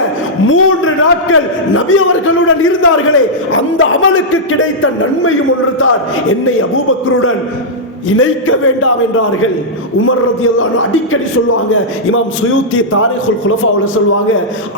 3 நாட்கள் நபி அவர்களுடன் இருந்தார்களே, அந்த அமலுக்கு கிடைத்த நன்மையும் ஒன்று தான். என்னை அபூபக்கருடன் இணைக்க வேண்டாம் என்றார்கள். உமர் ரலியல்லாஹு அன்ஹு அடிக்கடி சொல்வாங்க, இமாம் சுயூத்தி தாரிகுல் குலஃபாவுல சொல்வாங்க,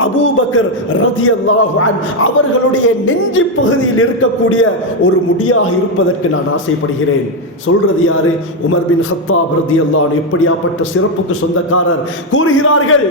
அபூபக்கர் ரலியல்லாஹு அன்ஹு அவர்களுடைய நெஞ்சு பகுதியில் இருக்கக்கூடிய ஒரு முடியாக இருப்பதற்கு நான் ஆசைப்படுகிறேன். சொல்றது யாரு? உமர் பின் கத்தாப் ரலியல்லாஹு அன்ஹு. எப்படியாப்பட்ட சிறப்புக்கு சொந்தக்காரர் கூறுகிறார்கள்,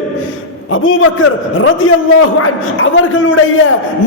அபூபக்கர் ரலியல்லாஹு அன்ஹு அவர்களுடைய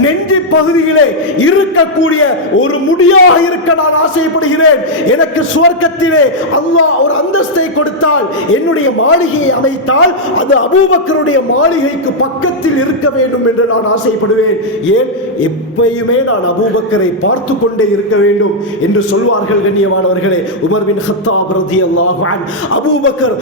நெஞ்சு பகுதியிலே இருக்கக்கூடிய ஒரு முடியாக இருக்க நான் ஆசைப்படுகிறேன். எனக்கு சுவர்க்கத்திலே அல்லாஹ் ஒரு அந்தஸ்தை கொடுத்தால், என்னுடைய மாளிகையை அமைத்தால் அது அபூபக்கருடைய மாளிகைக்கு பக்கத்தில் இருக்க வேண்டும் என்று நான் ஆசைப்படுவேன். ஏன்? எப்பயுமே நான் அபூபக்கரை பார்த்து கொண்டே இருக்க வேண்டும் என்று சொல்வார்கள். கண்ணியமானவர்களே, உமர் பின் கத்தாப் ரலியல்லாஹு அன்ஹு அபூபக்கர்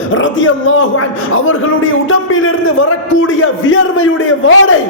ரலியல்லாஹு அன்ஹு அவர்களுடைய உடம்பில் இருந்து வரக்கூடிய வியர்வையுடைய வாடை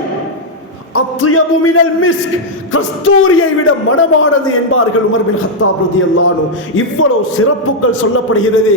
அத்யபு மினல் மிஸ்க், கஸ்தூரியை விட மணமானது என்பார்கள் உமர் பின் கத்தாப் ரலியல்லாஹு அன்ஹு. இவ்வளவு சிறப்புகள் சொல்லப்படுகிறது.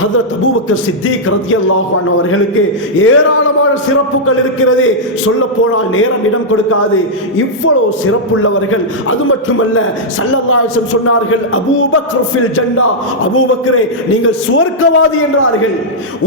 ஹஜ்ரத் அபூபக்கர் சித்திக் ரலியல்லாஹு அன்ஹு அவர்களுக்கு ஏராளமான சிறப்புகள் இருக்கிறது. சொல்ல போனால் நேரம் இடம் கொடுக்காது. இவ்வளவு சிறப்புள்ளவர்கள். அது மட்டுமல்ல, ஸல்லல்லாஹு அலைஹி வஸல்லம் சொன்னார்கள், அபூபக்கர் ஃபில் ஜன்னah, அபூபக்கரே நீங்கள் சுவர்க்கவாதி என்றார்கள்.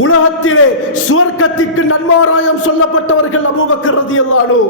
உலகத்திலே சுவர்க்கத்திற்கு நன்மாராயம் சொல்லப்பட்டவர்கள் அபூபக்கர் ரலியல்லாஹு அன்ஹு.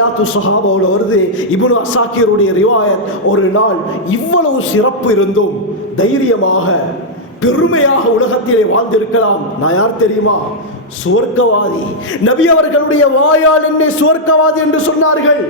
ஹயாத்து சஹாபாவுல வருது. இப்னு அஸாக்கிருடைய ரிவாயத், ஒரு நாள் இவ்வளவு சிறப்பு இருந்தும் தைரியமாக பெருமையாக உலகத்திலே வாழ்ந்திருக்கலாம். நான் யார் தெரியுமா? சுவர்க்கவாதி. நபி அவர்களுடைய வாயால் என்னை சுவர்க்கவாதி என்று சொன்னார்கள்.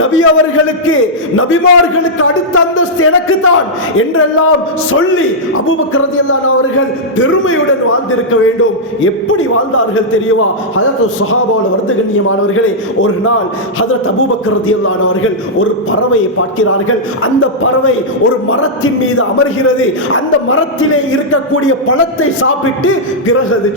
நபி அவர்களுக்கு, நபிமார்களுக்கு அடுத்த அந்தஸ்து எனக்கு தான் என்றெல்லாம் சொல்லி அபூபக்கர் ரலியல்லாஹு அன்ஹு அவர்கள் பெருமையுடன் வாழ்ந்திருக்க வேண்டும். எப்படி வாழ்ந்தார்கள் தெரியுமா? ஹஜ்ரத் ஸஹாபாவுல வருது. கண்ணியமானவர்களே, ஒரு நாள் ஹஜ்ரத் அபூபக்கர் ரலியல்லாஹு அன்ஹு அவர்கள் ஒரு பறவையை பார்க்கிறார்கள். அந்த பறவை ஒரு மரத்தின் மீது அமர்கிறது. அந்த மரத்திலே இருக்கக்கூடிய பழத்தை சாப்பிட்டு பிறகு அது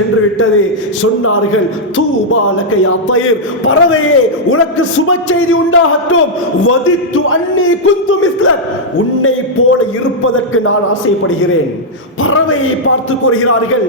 சென்று விட்டது. சொன்னார்கள், தூபா லக யா தயிர், பறவையே உனக்கு சுப செய்தி உண்டாக, வதித்து அன்னி குந்து மிஸ்லக், உன்னை போல இருப்பதற்கு நான் ஆசைப்படுகிறேன். பறவையை பார்த்து கூறுகிறார்கள்,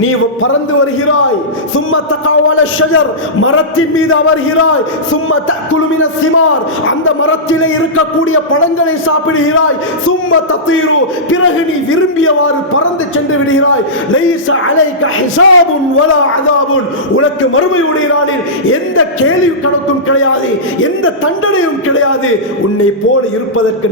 நீ பறந்து வருகிறாய், சும்ம தகாவல ஷஜர், மரத்தின் மீது அமர்கிறாய், சும்ம தக்குலு மினஸ் சிமார், அந்த மரத்திலே இருக்கக்கூடிய பழங்களை சாப்பிடுகிறாய், சும்ம தத்தீரு, பிறகு நீ விரும்பியவாறு பறந்து சென்று விடுகிறாய். லைஸ அலைக ஹிசாபுன் வலா அஸாபுன், உனக்கு மறுமையுடைய நாளில் எந்த கேள்வி கணக்கும் கிடையாது, எந்த தண்டனையும் கிடையாது. உன்னை போல இருப்பதற்கு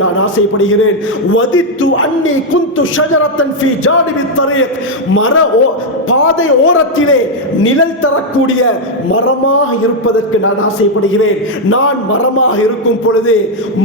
நான் ஆசைப்படுகிறேன். வதித்து அன்னி குந்து ஷஜரத்தன் ஃபீ ஜானிபி தரீக், பாதை ஓரத்திலே நிழல் தரக்கூடிய மரமாக இருப்பதற்கு நான் ஆசைப்படுகிறேன். நான் மரமாக இருக்கும் பொழுது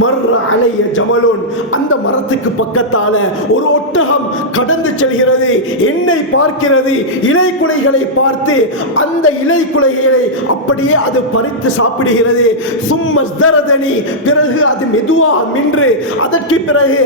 மர்ர அலைய ஜமலுன், அந்த மரத்துக்கு பக்கத்தால ஒரு ஒட்டகம் கடந்து செல்கிறது, என்னை பார்க்கிறது, இலை குலைகளை பார்த்து அந்த இலை குலைகளை அப்படியே அது பறித்து சாப்பிடுகிறது. சும்மஸ்தரதனி, பிறகு அது மெதுவாக மின்று அதற்கு பிறகு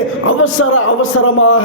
அவசரமாக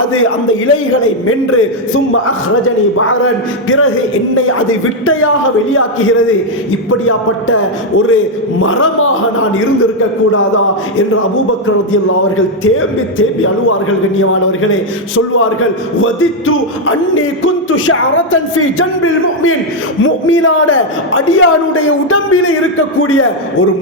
அது அந்த இலைகளை மென்று சும்ம அஹ்ரஜனி பாரன், பிறகு என்னை அது விட்டையாக வெளியாக்குகிறது. இப்படியாப்பட்ட ஒரு மரமாக நான் இருந்திருக்க கூடாதா என்று அபூபக்கர் ரலியல்லாஹு அவர்கள் தேம்பி தேம்பி அழுவார்கள். கண்ணியமானவர்களே, சொல்வார்கள், வதித்து அன்னி குந்து ஷஅரத்தன் ஃபீ ஜன்பில் முஃமின், முஃமினான அடியானுடைய உடம்பிலே இருக்கக்கூடிய ஒரு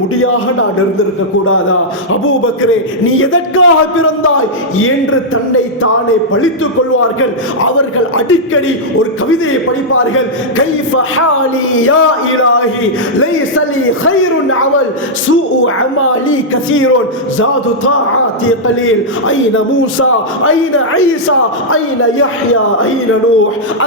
முடியாக நான் இருந்திருக்க கூடாதா? அபூபக்கரே, நீ எதற்காக பிறந்தாய் என்று தன்னை தானே பழித்துக் கொள்வார்கள். அவர்கள் அடிக்கடி ஒரு கவிதையை படிப்பார்கள். கைஃப ஹாலி யா இலாஹி லைஸ லீ கைருன் அமல் சூஉ அமாலி கஸீருன் ஜாது தாஆதி கலீல் ஐன மூஸா ஐன ஈஸா ஐன யஹ்யா ஐன நூஹ்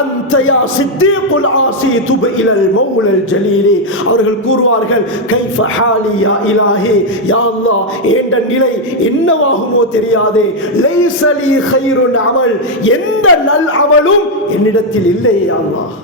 அன்த யா சித்தீக்குல் ஆஸி துப் இலல் மௌலல் ஜலீலி. அவர்கள் கூறுவார்கள், கைஃப ஹாலி யா இலாஹி, யா அல்லாஹ், என்ற நிலை என்னவாகுமோ தெரியாதே. லைஸ லீ கைருன் அமல், எந்த நல் அமலும் என்னிடத்தில் இல்லை யா அல்லாஹ்.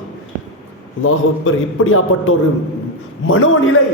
அல்லாஹ் அக்பர். இப்படியாப்பட்ட ஒரு மனோநிலை,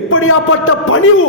எப்படியாப்பட்ட பணிவு,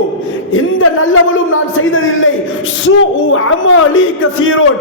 எந்த நல்லவளும் நான் செய்ததில்லை. சூஉ அமாலி கஸீருன்,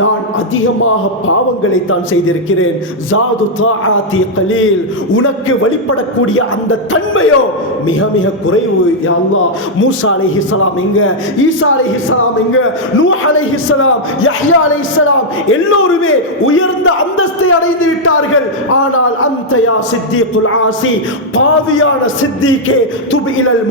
நான் அதிகமாக பாவங்களை தான் செய்திருக்கிறேன். ஜாது தாஆதி கலீல், உனக்கு வெளிப்படக்கூடிய அந்த தன்மையோ மிக மிக குறைவு யா அல்லாஹ். மூசா அலைஹிஸ்ஸலாம் எங்க, ஈசா அலைஹிஸ்ஸலாம் எங்க, நூஹ் அலைஹிஸ்ஸலாம், யஹ்யா அலைஹிஸ்ஸலாம் எல்லோருமே உயர்ந்த அந்தஸ்தை அடைந்து விட்டார்கள். ஆனால் அந்த யா சித்தீக்குல் ஆசி, பாவியான சித்தீக்கே, துப் இலல்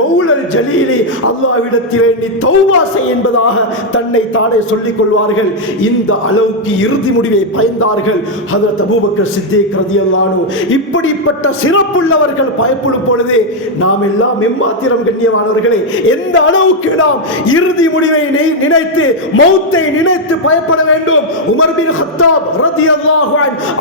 மௌலல் ஜலீலி, அல்லாஹ்விடத்திலே நீ தௌபா செய் என்பதாக தன்னை தானே சொல்லிக் கொள்வார்கள். இந்த அளவுக்கு இறுதி முடிவை பயந்தார்கள் ஹஜ்ரத் அபூபக்கர் சித்திக் ரலியல்லாஹு அன்ஹு. இப்படிப்பட்ட சிறப்புள்ளவர்கள் பயப்படும் பொழுது நாம் எல்லாம் எம்மாத்திரம் கண்ணியமானவர்களே, எந்த அளவுக்கு நாம் இறுதி முடிவை நினைத்து, மௌத்தை நினைத்து பயப்பட வேண்டும். உமர் பின் கத்தாப் ரலியல்லாஹு அன்ஹு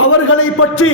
அவர்களை பற்றி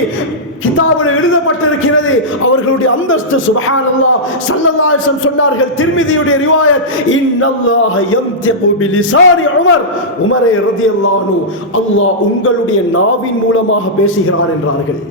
கிதாபில் எழுதப்பட்டிருக்கிறது. அவர்களுடைய அந்தஸ்து சுப்ஹானல்லாஹ். ஸல்லல்லாஹு அலைஹி வஸல்லம் சொன்னார்கள், திர்மிதியுடைய ரிவாயத், இன்னல்லாஹ யம்திகு பிலிசானி உமர், உமரே ரலியல்லாஹு அன்ஹு, அல்லாஹ் உங்களுடைய நாவின் மூலமாக பேசுகிறார் என்றார்கள்.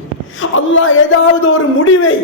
அல்லாஹ் ஏதாவது ஒரு முடிவை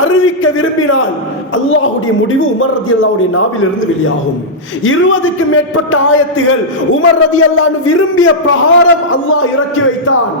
அறிவிக்க விரும்பினால் அல்லாஹ்வுடைய முடிவு உமர் ரலியல்லாஹுடைய நாவிலிருந்து வெளியாகும். 20க்கு மேற்பட்ட ஆயத்துகள் உமர் ரலியல்லாஹு அன்ஹு விரும்பிய பிரகாரம் அல்லாஹ் இறக்கி வைத்தான்.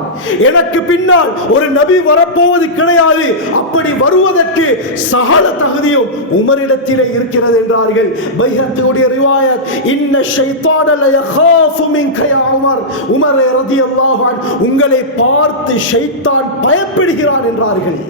எனக்கு பின்னால் ஒரு நபி வரப்போவது கிடையாது, அப்படி வருவதற்கு சகல தகுதியும் உமரிடத்திலே இருக்கிறது என்றார்கள். பைஹக்கியுடைய ரிவாயத், இன்ன ஷைத்தான லயகாஃபு மின்க யா உமர், உமரே ரலியல்லாஹு அன்ஹு, உங்களை பார்த்து ஷைத்தான் பயப்படுகிறான் என்றார்கள்.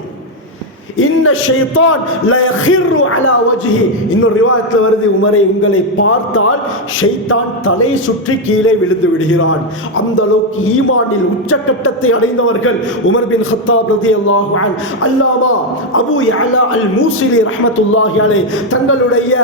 இன்ன ஷைத்தான் லயகிர்ரு அலா வஜ்ஹி, இன்னொரு ரிவாயத்தில் வருது, உமரை உங்களை பார்த்தால் ஷைத்தான் தலை சுற்றி கீழே விழுந்து விடுகிறான். அந்த அளவுக்கு ஈமானில் உச்சக்கட்டத்தை அடைந்தவர்கள் உமர் பின் கத்தாப் ரலியல்லாஹு அன்ஹு. அல்லாமா அபூ யஅலா அல் மூசிலி ரஹ்மத்துல்லாஹி அலைஹி தங்களுடைய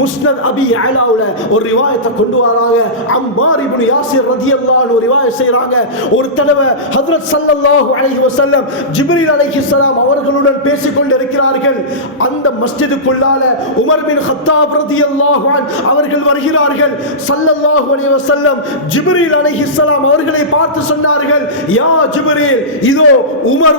முஸ்னத் அபி யஅலாவுல ஒரு ரிவாயத்தை கொண்டு வராங்க. அம்மார் இப்னு யாசிர் ரலியல்லாஹு அன்ஹு ரிவாயத் செய்றாங்க, ஒரு தடவை ஹஜ்ரத் ஸல்லல்லாஹு அலைஹி வஸல்லம் ஜிப்ரீல் அலைஹிஸ்ஸலாம் அவர்களுடன் பேசிக் கொண்டிருக்கிறார்கள். அந்த மஸ்ஜிதுக்குள்ளால உமர் பின் கத்தாப் ரலியல்லாஹு அன்ஹு அவர்கள் வருகிறார்கள். ஸல்லல்லாஹு அலைஹி வஸல்லம் ஜிப்ரீல் அலைஹிஸ்ஸலாம் அவர்களை பார்த்து சொன்னார்கள், யா ஜிப்ரீல், இதோ உமர்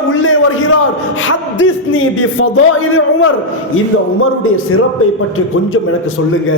உள்ளே வருகிறார், ஹத்திஸ்னி பிஃபதாயில் உமர், இந்த உமருடைய சிறப்பை பற்றி கொஞ்சம் எனக்கு சொல்லுங்க,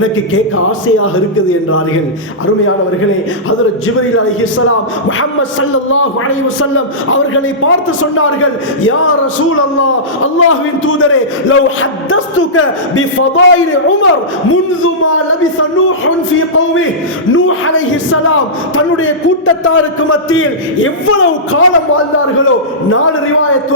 எனக்கு கேட்க ஆசையாக இருக்குது என்றார்கள். அருமையானவர்களே, ஹஜ்ரத் ஜிப்ரீல் அலைஹிஸ்ஸலாம் முஹம்மது ஸல்லல்லாஹு அலைஹி வஸல்லம் அவர்களை பார்த்து சொன்னார்கள், யா ரசூல் அல்லாஹ், அல்லாஹ்வின் தூதரே, லவ் ஹத்தஸ்துக பிஃபதாயில் உமர் முன்து மா லபிஸ நூஹ் ஃபீ கௌமி, நூஹ் அலைஹிஸ்ஸலாம் தன்னுடைய கூட்டத்தாருக்கு மத்தியில் எவ்வளவு காலம் வாழ்ந்தார்களோ 4 ரிவாயத்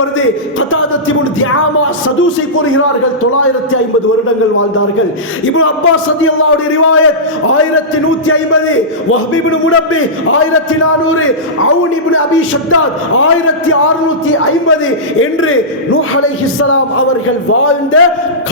வருது. கதாதத் இப்னு திஆமா சதூசி கூறுகிறார்கள் 950 வருடங்கள் வாழ்ந்தார்கள். இப்னு அப்பாஸ் ரலியல்லாஹு அன்ஹு ரிவாயத் 1150, வஹ்ப் இப்னு முனப்பி 1400, அவுன் இப்னு அபி ஷத்தாத் 1650 என்று நூஹ் அலைஹிஸ்ஸலாம் அவர்கள் வாழ்ந்த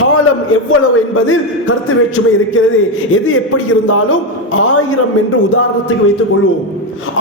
காலம் எவ்வளவு என்பதில் கருத்து வேற்றுமை இருக்கிறது. எது எப்படி இருந்தாலும் 1000 என்று உதாரணத்துக்கு வைத்துக் கொள்வோம்.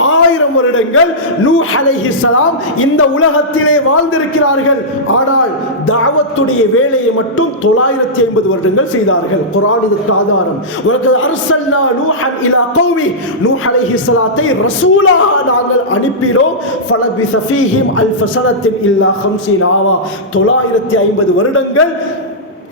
1000 வருடங்கள் நூஹ் அலைஹிஸ்ஸலாம் இந்த உலகத்திலே வாழ்ந்திருக்கிறார்கள். ஆனால் தாவத்துடைய வேலையை மட்டும் 950 வருடங்கள் செய்தார்கள். குர்ஆன் இதற்கு ஆதாரம். வலகத் அர்சல்னா நூஹன் இலா கௌமி, நூஹ் அலைஹிஸ்ஸலாத்தை ரசூலாக நாங்கள் அனுப்பினோம். ஃபலபிஸ ஃபீஹிம் அல்ஃப ஸனத்தின் இல்லா 50 ஆமா, 950 வருடங்கள்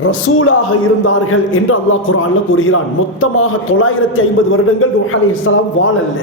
ரசூலாக இருந்தார்கள் என்று அல்லாஹ் குர்ஆன்ல கூறுகிறான். மொத்தமாக 950 வருடங்கள் நூஹ் அலைஹிஸ்ஸலாம் வாழல்ல,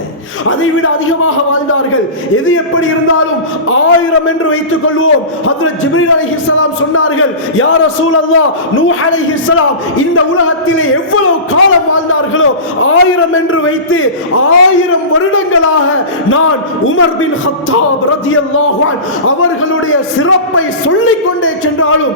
அதை விட அதிகமாக வாழ்ந்தார்கள். எது எப்படி இருந்தாலும் 1000 என்று வைத்துக் கொள்வோம். ஹஜ்ரத் ஜிப்ரீல் அலைஹிஸ்ஸலாம் சொன்னார்கள், யா ரசூலல்லாஹ், நூஹ் அலைஹிஸ்ஸலாம் இந்த உலகத்திலே எவ்வளவு காலம் வாழ்ந்தார்களோ 1000 என்று வைத்து 1000 வருடங்களாக நான் உமர் பின் கத்தாப் ரலியல்லாஹு அன்ஹு அவர்களுடைய சிறப்பை சொல்லிக் கொண்டே சென்றாலும்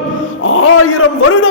1000 வருடங்களும்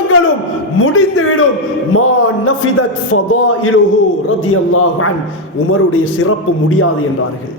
முடிந்துவிடும். மா நஃபிதத் ஃபதாயிலுஹு ரலியல்லாஹு அன்ஹு, உமருடைய சிறப்பு முடியாது என்றார்கள்.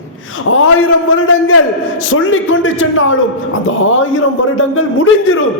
1000 வருடங்கள் சொல்லிக் கொண்டு சென்றாலும் அந்த 1000 வருடங்கள் முடிஞ்சிடும்.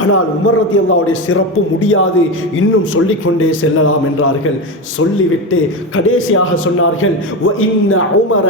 ஆனால் உமர் ரலியல்லாஹுடைய சிறப்பு முடியாது, இன்னும் சொல்லிக்கொண்டே செல்லலாம் என்றார்கள். சொல்லிவிட்டு கடைசியாக சொன்னார்கள், வ இன்ன உமர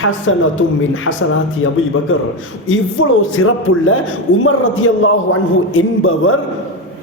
ஹஸனத்தும் மின் ஹஸனாத்தி அபூ பக்கர். இவ்வளவு சிறப்புள்ள உமர் ரலியல்லாஹு அன்ஹு என்பவர்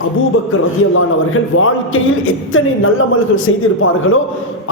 அபூபக்கர் ரலியல்லாஹு அன்ஹு அவர்கள் வாழ்க்கையில் எத்தனை நல்ல அமல்கள் செய்திருப்பார்களோ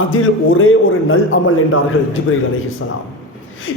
அதில் ஒரே ஒரு நல் அமல் என்றார்கள் ஜிப்ரீல் அலைஹிஸ்ஸலாம்.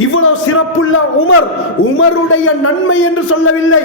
இவ்வளவு சிறப்புள்ள உமருடைய நன்மை என்று சொல்லவில்லை.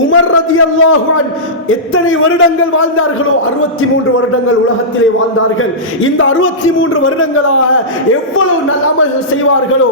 உமர் ரலியல்லாஹு அன்ஹு எத்தனை வருடங்கள் வாழ்ந்தார்களோ 63 வருடங்கள் உலகத்திலே வாழ்ந்தார்கள். இந்த 63 வருடங்களாக எவ்வளவு நல்ல அமல்கள் செய்வார்களோ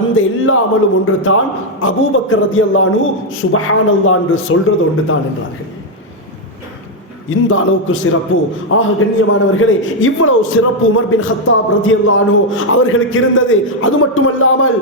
அந்த எல்லா அமலும் ஒன்று தான். அபூபக்கர் ரலியல்லாஹு அன்ஹு சுப்ஹானல்லாஹ் என்று சொல்றது ஒன்று தான் என்றார்கள். இந்த அளவுக்கு சிறப்பு. ஆக கண்ணியமானவர்களே, இவ்வளவு சிறப்பு உமர் பின் கத்தாப் ரலியல்லாஹு அன்ஹு அவர்களுக்கு இருந்தது. அது மட்டுமல்லாமல்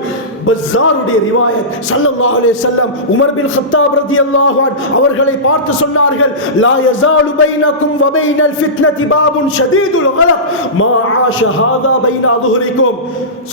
பஸாருடைய ரிவாயத் ஸல்லல்லாஹு அலைஹி வஸல்லம் உமர் பின் கத்தாப் ரலியல்லாஹு அன்ஹு அவர்களை பார்த்து சொன்னார்கள், லா யஸாலு பைனக்கும் வ பைனல் ஃபித்னதி பாபுன் ஷதீதுல் கலப் மா ஆஷ ஹாதா பைன அதுஹரிக்கும்.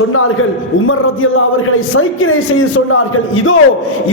சொன்னார்கள், உமர் ரலியல்லாஹு அவர்களை சைக்கிளை செய்து சொன்னார்கள், இதோ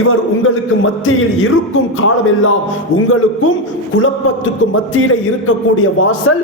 இவர் உங்களுக்கு மத்தியில் இருக்கும் காலமெல்லாம் உங்களுக்கும் குழப்பத்துக்கும் மத்தியிலே இருக்கக்கூடிய வாசல்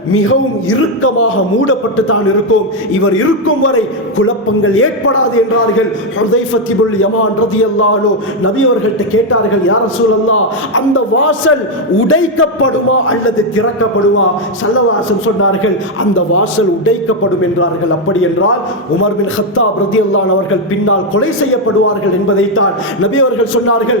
மிகவும் இறுக்கமாக மூடப்பட்டு தான் இருக்கும். இவர் இருக்கும் வரை குழப்பங்கள் ஏற்படாது என்றார்கள். ஹுதைஃபத் இப்னு யமான் ரலியல்லாஹு அன்ஹு நபி அவர்கள்ட்ட கேட்டார்கள், யா ரசூலல்லாஹ், அந்த வாசல் உடைக்கப்படுமா அல்லது திறக்கப்படுமா? ஸல்லல்லாஹு சொன்னார்கள், அந்த வாசல் உடைக்கப்படும் என்றார்கள். அப்படி என்றால் உமர் பின் கத்தாப் ரலியல்லாஹு அன்ஹு அவர்கள் பின்னால் கொலை செய்யப்படுவார்கள் என்பதைத்தான் நபி அவர்கள் சொன்னார்கள்.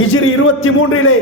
ஹிஜ்ரி 23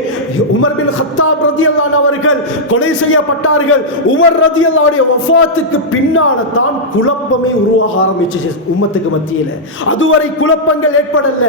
உமர் பின் கத்தாப் ரலியல்லாஹு அன்ஹு அவர்கள் கொலை செய்யப்பட்டார்கள். உமர் ரலியல்லாஹு அன்ஹு வஃபாத்துக்கு பின்னால தான் குழப்பமே உருவாக ஆரம்பிச்சு உம்மத்துக்கு மத்தியில. அதுவரை குழப்பங்கள் ஏற்படல.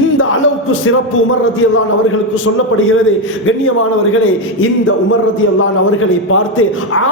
இந்த அளவுக்கு சிறப்பு உமர் ரலியல்லாஹு அன்ஹு அவர்களுக்கு சொல்லப்படுகிறது. கண்ணியமானவர்களே, இந்த உமர் ரலியல்லாஹு அன்ஹு அவர்களை பார்த்து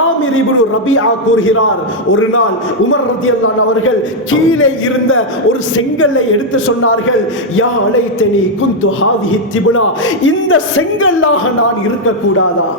ஆமிர் இப்னு ரபிஆ கூறுகிறார், ஒரு நாள் உமர் ரலியல்லாஹு அன்ஹு அவர்கள் கீழே இருந்த ஒரு செங்கல்லை எடுத்து சொன்னார்கள், யா லைத்தனி குந்து ஹாதிஹி திப்னா, இந்த செங்கல்லாக நான் இருக்கக்கூடாதா?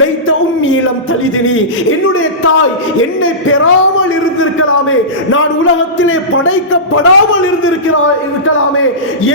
லைத்த உம்மி லம் தலிதினி, என்னுடைய தாய் என்னை பெறாமல் இருந்திருக்கலாமே, நான் உலகத்திலே படைக்கப்படாமல் இருக்கலாமே,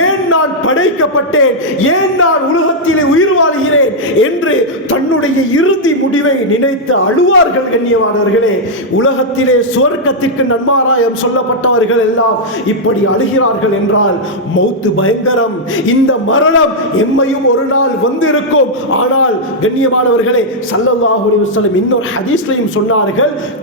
ஏன் நான் படைக்கப்பட்டேன், ஏன் நான் உலகத்திலே உயிர் வாழ்கிறேன் என்று தன்னுடைய இறுதி முடிவை நினைத்து அழுவார்கள். கண்ணியமானவர்களே, உலகத்திலே சுவர்க்கத்திற்கு நன்மாராயம் சொல்லப்பட்டவர்கள் எல்லாம் இப்படி அழுகிறார்கள் என்றால் மௌத்து பயங்கரம். இந்த மரணம் எம்மையும் ஒரு நாள் வந்திருக்கும். ஆனால் கண்ணியமானவர்களே, ஸல்லல்லாஹு அலைஹி வஸல்லம் இன்னொரு ஹதீஸ்லையும் சொன்னார்கள்,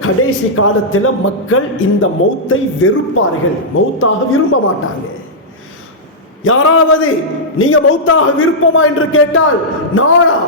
கடைசி காலத்தில் மக்கள் இந்த மௌத்தை வெறுப்பார்கள், மௌத்தாக விரும்ப மாட்டாங்க. யாராவது நீங்க மௌத்தாக விருப்பமா என்று கேட்டால், நானா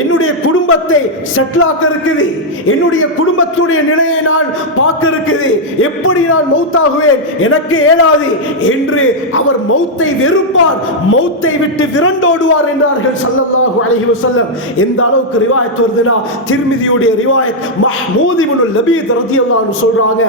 என்னுடைய குடும்பத்தை செட்டில் ஆக்க இருக்குது, என்னுடைய குடும்பத்துடைய நிலையை நான் பார்க்க இருக்குது, எப்படி நான் மௌத்தாகுவேன், எனக்கு ஏலாது என்று அவர் மௌத்தை வெறுப்பார், மௌத்தை விட்டு விரண்டோடுவார் என்றார்கள் ஸல்லல்லாஹு அலைஹி வஸல்லம். எந்த அளவுக்கு ரிவாயத் வருதுனா, திர்மிதியுடைய ரிவாயத் மஹ்மூத் இப்னு லபீத் ரலியல்லாஹு அன்ஹு சொல்றாங்க,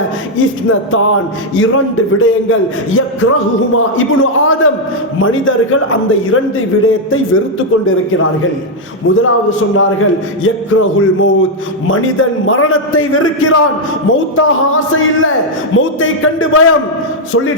இஸ்னதான், இரண்டு விடயங்கள், யக்ரஹுமா இப்னு ஆதம், மனிதர்கள் அந்த இரண்டு விடயத்தை வெறுத்து கொண்டிருக்கிறார்கள். முதலாவது சொன்னார்கள், யக்ரஹுல் மௌத், மனிதன் மரணத்தை வெறுக்கிறான், மௌத்தாக ஆசை இல்லை, மௌத்தை கண்டு பயம்.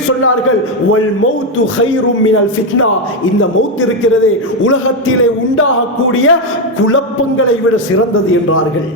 சொன்னார்கள், வல் மௌத்து கைரும் மினல் ஃபித்னா, இந்த மௌத் இருக்கிறதே உலகத்திலே உண்டாகக்கூடிய குழப்பங்களை விட சிறந்தது என்றார்கள்.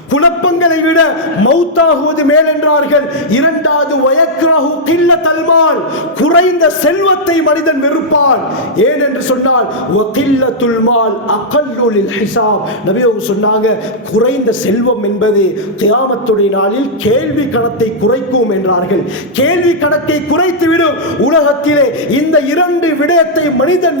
குழப்பங்களை விட மௌத்தாகுவது மேல் என்றார்கள். இரண்டாவது, வயக்ரஹு கில்லத்தல் மால், குறைந்த செல்வத்தை மனிதன் வெறுப்பான். ஏன் என்று சொன்னால், வகில்லத்துல் மால் அகல்லு லில் ஹிசாப், நபி அவங்க சொன்னாங்க, குறைந்த செல்வம் என்பது கியாமத்துடைய நாளில் கேள்வி கணக்கை குறைக்கும் என்றார்கள். கேள்வி கணக்கை குறைத்துவிடும். உலகத்திலே இந்த இரண்டு விடயத்தை மனிதன்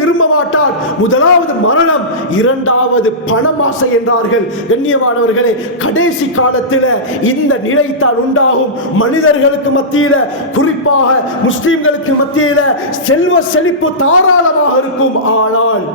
விரும்ப மாட்டான். முதலாவது மரணம், இரண்டாவது பணமாசை என்றார்கள். கண்ணியமானவர்களே, கடைசி காலத்தில் இந்த நிலைத்தான் உண்டாகும். மனிதர்களுக்கு மத்தியில், குறிப்பாக முஸ்லிம்களுக்கு மத்தியில் செல்வ செழிப்பு தாராளமாக இருக்கும், ஆனால்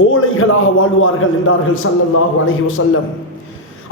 கோழைகளாக வாழ்வார்கள் என்றார்கள் ஸல்லல்லாஹு அலைஹி வஸல்லம்.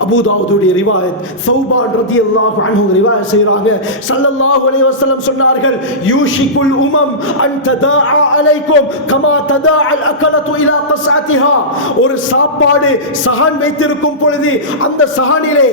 அபூதாவுதுடைய ரிவாயத், சௌபான் ரலியல்லாஹு அன்ஹு ரிவாயத் செய்றாங்க. ஸல்லல்லாஹு அலைஹி வஸல்லம் சொன்னார்கள், யூஷிகுல் உமம் அன் ததாஅ அலைக்கும் கமா ததாஅல் அகலத்து இலா கஸ்அத்திஹா, ஒரு சாப்பாடு சஹன் வைத்திருக்கும் பொழுது அந்த சஹனிலே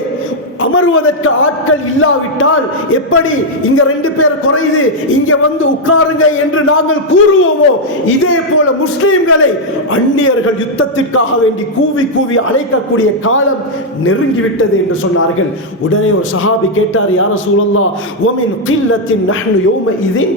அமர்வதற்கு ஆட்கள் இல்லாவிட்டால் எப்படி இங்க ரெண்டு பேர் குறையுது, இங்க வந்து உட்காருங்க என்று நாங்கள் கூறுவோமோ, இதே போல முஸ்லிம்களை அந்நியர்கள் யுத்தத்திற்காக வேண்டி கூவி கூவி அழைக்கக்கூடிய காலம் நெருங்கிவிட்டது என்று சொன்னார்கள். உடனே ஒரு சஹாபி கேட்டார், யா ரசூலல்லாஹ், வமின் கில்லத்தின் நஹ்னு யௌமஇதின்,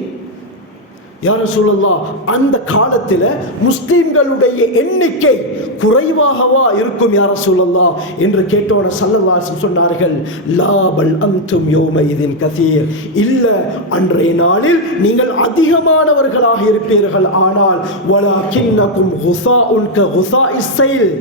யா ரசூலல்லாஹ், அந்த காலத்தில் முஸ்லிம்களுடைய எண்ணிக்கை குறைவாகவா இருக்கும் யா ரசூலல்லாஹ் என்று கேட்டோட ஸல்லல்லாஹு அலைஹி வஸல்லம் சொன்னார்கள், லா பல் அன்தும் யௌமஇதின் கஸீர், இல்ல அன்றைய நாளில் நீங்கள் அதிகமானவர்களாக இருப்பீர்கள், ஆனால் வலாகின்னகும் குஸாஉன் ககுஸாஇஸ் ஸைல்,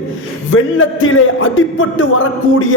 வெள்ளத்திலே அடிபட்டு வரக்கூடிய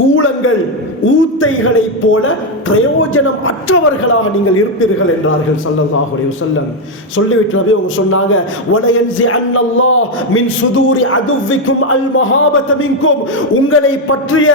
கூலங்கள் ஊத்தைகளை போல பிரயோஜனம் அற்றவர்களாக நீங்கள் இருப்பீர்கள் என்றார்கள் ஸல்லல்லாஹு அலைஹி வஸல்லம். சொல்லிவிட்டு நபி அவங்க சொன்னாங்க, வலயன்ஸி அன்னல்லாஹ் மின் சுதூரி அதுவிக்கும் அல் மஹாபத மின்கும், உங்களை பற்றிய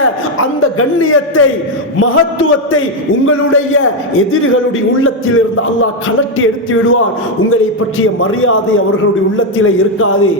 அந்த கண்ணியத்தை மகத்துவத்தை உங்களுடைய எதிரிகளுடைய உள்ளத்தில் இருந்து அல்லாஹ் கலட்டி எடுத்து விடுவார். உங்களை பற்றிய மரியாதை அவர்களுடைய உள்ளத்திலே இருக்காது.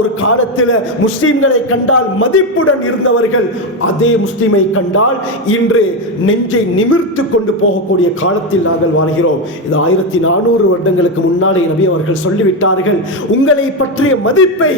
ஒரு காலத்தில் முஸ்லிம்களை கண்டால் மதிப்புடன் இருந்தவர்கள் அதே முஸ்லிமை கண்டால் இன்று நெஞ்சை நிமிர்த்து கொண்டு போகக்கூடிய காலத்தில் நாங்கள் வாழ்கிறோம். இது 1400 வருடங்களுக்கு முன்னாலே நபி அவர்கள் சொல்லிவிட்டார்கள். உங்களை பற்றிய மதிப்பை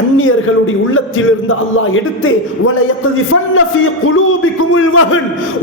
அந்நியர்களுடைய உள்ளத்தில் இருந்து அல்லாஹ் எடுத்து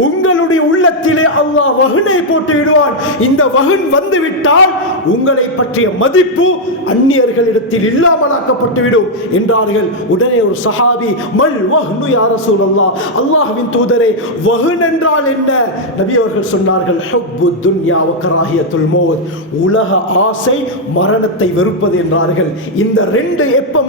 உங்களுடைய உள்ளத்திலே அல்லாஹ் வஹனை போட்டு விடுவான். இந்த வஹன் வந்து விட்டால் உங்களை பற்றிய மதிப்பு அந்நியர்களிடத்தில் இல்லாமலாக்கப்பட்டு விடும் என்றார்கள். உடனே ஒரு சஹாபி, மல் வஹ்னு யா ரசூலல்லாஹ், அல்லாஹ்வின் தூதரே, வஹன் என்றால் என்ன? நபி அவர்கள் சொன்னார்கள், ஹுப்பு துன்யா வ கராஹியத்துல் மௌத், உலக ஆசை மரணத்தை வெறுப்பது என்றார்கள். இந்த ரெண்டு எப்ப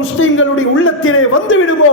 முஸ்லிம்களுடைய உள்ளத்திலே வந்து விடுமோ,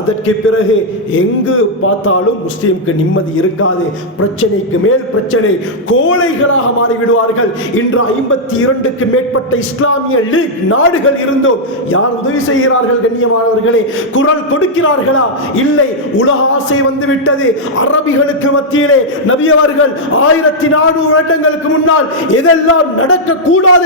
அதற்கு பிறகு எங்கு பார்த்தாலும் முஸ்லிம்க்கு நிம்மதி இருக்காது. பிரச்சனைக்கு மேல் பிரச்சனை, கோழைகளாக மாறிவிடுவார்கள். இன்று 52க்கு மேற்பட்ட இஸ்லாமிய லீக் நாடுகள் இருந்தும் யார் உதவி செய்கிறார்கள்? கண்ணியமானவர்களே, குரல் கொடுக்கிறார்களா? இல்லை. உலக ஆசை வந்து விட்டது. அரபிகளுக்கு மத்தியிலே நபி அவர்கள் 1400 வருடங்களுக்கு முன்னால் எதெல்லாம் நடக்கக்கூடாது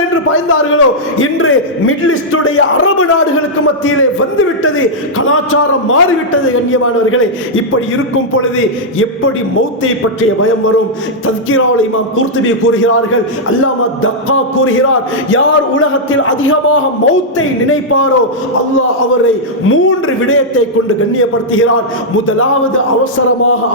என்று பயந்தார்களோ, இன்று மிடில் ஈஸ்டுடைய அரபு நாடுகளுக்கு மத்தியிலே வந்துவிட்டது. கலாச்சாரம் மாறிவிட்டது. கண்ணியமானவர்களே, இப்படி இருக்கும் பொழுது எப்படி மௌத்தை பற்றிய பயம் வரும்? தஸ்கிராவுல் இமாம் குர்துபி கூறுகிறார்கள், அல்லாமா தக்கா கூறுகிறார், யார் உலகத்தில் அதிகமாக மௌத்தை நினைப்பாரோ அல்லாஹ் அவரை 3 விடயத்தை கொண்டு கண்ணியப்படுத்துகிறார். முதலாவது, அவசரமாக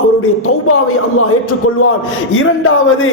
அவருடைய தௌபாவை அல்லாஹ் ஏற்றுக்கொள்வார். இரண்டாவது,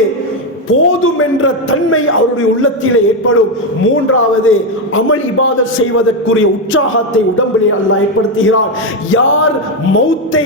போதும் என்ற தன்மை அவருடைய உள்ளத்திலே ஏற்படும். மூன்றாவது, அமல் இபாதத் செய்வதற்குரிய உற்சாகத்தை உடம்பிலே அல்லாஹ் ஏற்படுத்துகிறார். யார் மௌத்தை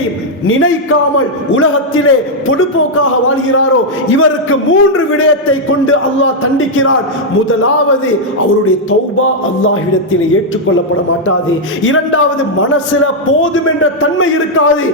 நினைக்காமல் உலகத்திலே பொடுபோக்காக வாழ்கிறாரோ இவருக்கு 3 விடயத்தை கொண்டு அல்லாஹ் தண்டிக்கிறார். முதலாவது, அவருடைய தௌபா அல்லாஹ்விடத்திலே ஏற்றுக்கொள்ளப்பட மாட்டாது. இரண்டாவது, மனசுல போதும் என்ற தன்மை இருக்காது.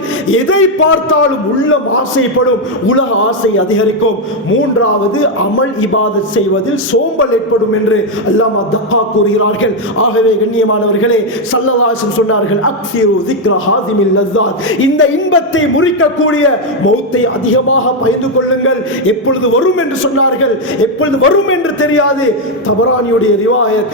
எதை பார்த்தாலும் உள்ளம் ஆசைப்படும், உலக ஆசை அதிகரிக்கும். மூன்றாவது, அமல் இபாதத் செய்வதில் சோம்பல் ஏற்படும் என்று அல்லாமா தக்கா கூறுகிறார்கள். ஆகவே கண்ணியமானவர்களே, ஸல்லல்லாஹு அலைஹி வஸல்லம் சொன்னார்கள், அக்ஸிரு ذிக்ர ஹாதிமில் லஸ்ஸாத், இந்த இன்பத்தை முறிக்கக்கூடிய மௌத்தை அதிகமாக பயந்து கொள்ளுங்கள். எப்பொழுது வரும் என்று சொன்னார்கள், எப்பொழுது வரும் என்று தெரியாது. தபரானியுடைய ரிவாயத்,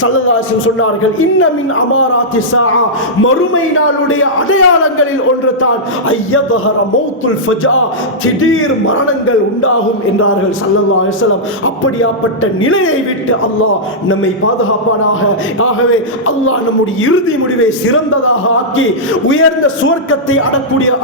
ஸல்லல்லாஹு அலைஹி வஸல்லம் சொன்னார்கள், இன்ன மின் அமாராத்தி ஸாஆ, மறுமை நாளுடைய அடையாளங்களில் ஒன்று தான் ஐயதஹர மௌத்துல் ஃபஜா, திடீர் மரணங்கள் உண்டாகும் என்றார்கள் ஸல்லல்லாஹு அலைஹி வஸல்லம். அப்படியாப்பட்ட நிலையை விட்டு அல்லாஹ் நம்மை பாதுகாப்பானாக. ஆகவே அல்லாஹ் நம்முடைய இறுதி முடிவை சிறந்ததாக ஆக்கி உயர்ந்த சுவர்க்கத்தை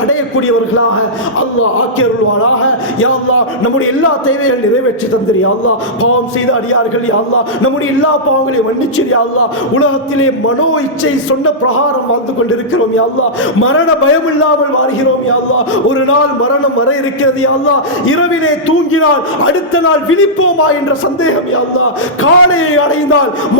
அடையக்கூடியவர்களாக அல்லாஹ் ஆக்கியருள்வானாக. யா அல்லாஹ், நம்முடைய எல்லா தேவைகள் நிறைவேற்றி தந்திரு. யா அல்லாஹ், பாவம் செய்த அடியார்கள் யா அல்லாஹ் நம்முடைய எல்லா பாவங்களையும் மன்னிச்சிரு. யா அல்லாஹ், உலகத்திலே மனோ இச்சை சொன்ன பிரகாரம் வாழ்ந்து கொண்டிருக்கிறோம். யா அல்லாஹ், மரண பயம் இல்லாமல் வாழ்கிறோம். யா அல்லாஹ், ஒரு நாள் மரணம் வர இருக்கிறது. யா அல்லாஹ், இரவிலே தூங்கினால் அடுத்த நாள் விழிப்போமா என்ற சந்தேகம். யா அல்லாஹ், காலையை அடைந்தால்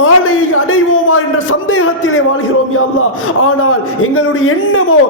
மாலையை அடைவோமா என்ற சந்தேகத்திலே வாழ்கிறோம். யா அல்லாஹ், ஆனால் எங்களுடைய எண்ணமோ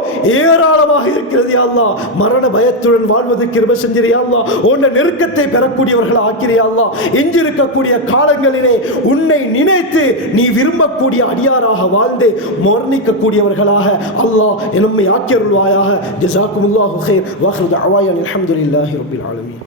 ஏராளமாக இருக்கிறது. யா அல்லாஹ், மரண பயத்துடன் வாழ்வதற்கு கிருபை செஞ்சிரு. யா அல்லாஹ், உன்னை நெருக்கத்தை பெறக்கூடியவர்கள் ஆக்கிரு. யா அல்லாஹ், எஞ்சிருக்கக்கூடிய காலங்களிலே உன்னை நினைத்து நீ விரும்பக்கூடிய அடியாராக வாழ்ந்து மரணிக்கக்கூடியவர்களாக அல்லாஹ் நம்மை ஆக்கியருள்வாயாக. ஜஸாக்குமுல்லாஹு கைர். வஆகிரு தஅவானா அல்ஹம்துலில்லாஹி ரப்பில் ஆலமீன்.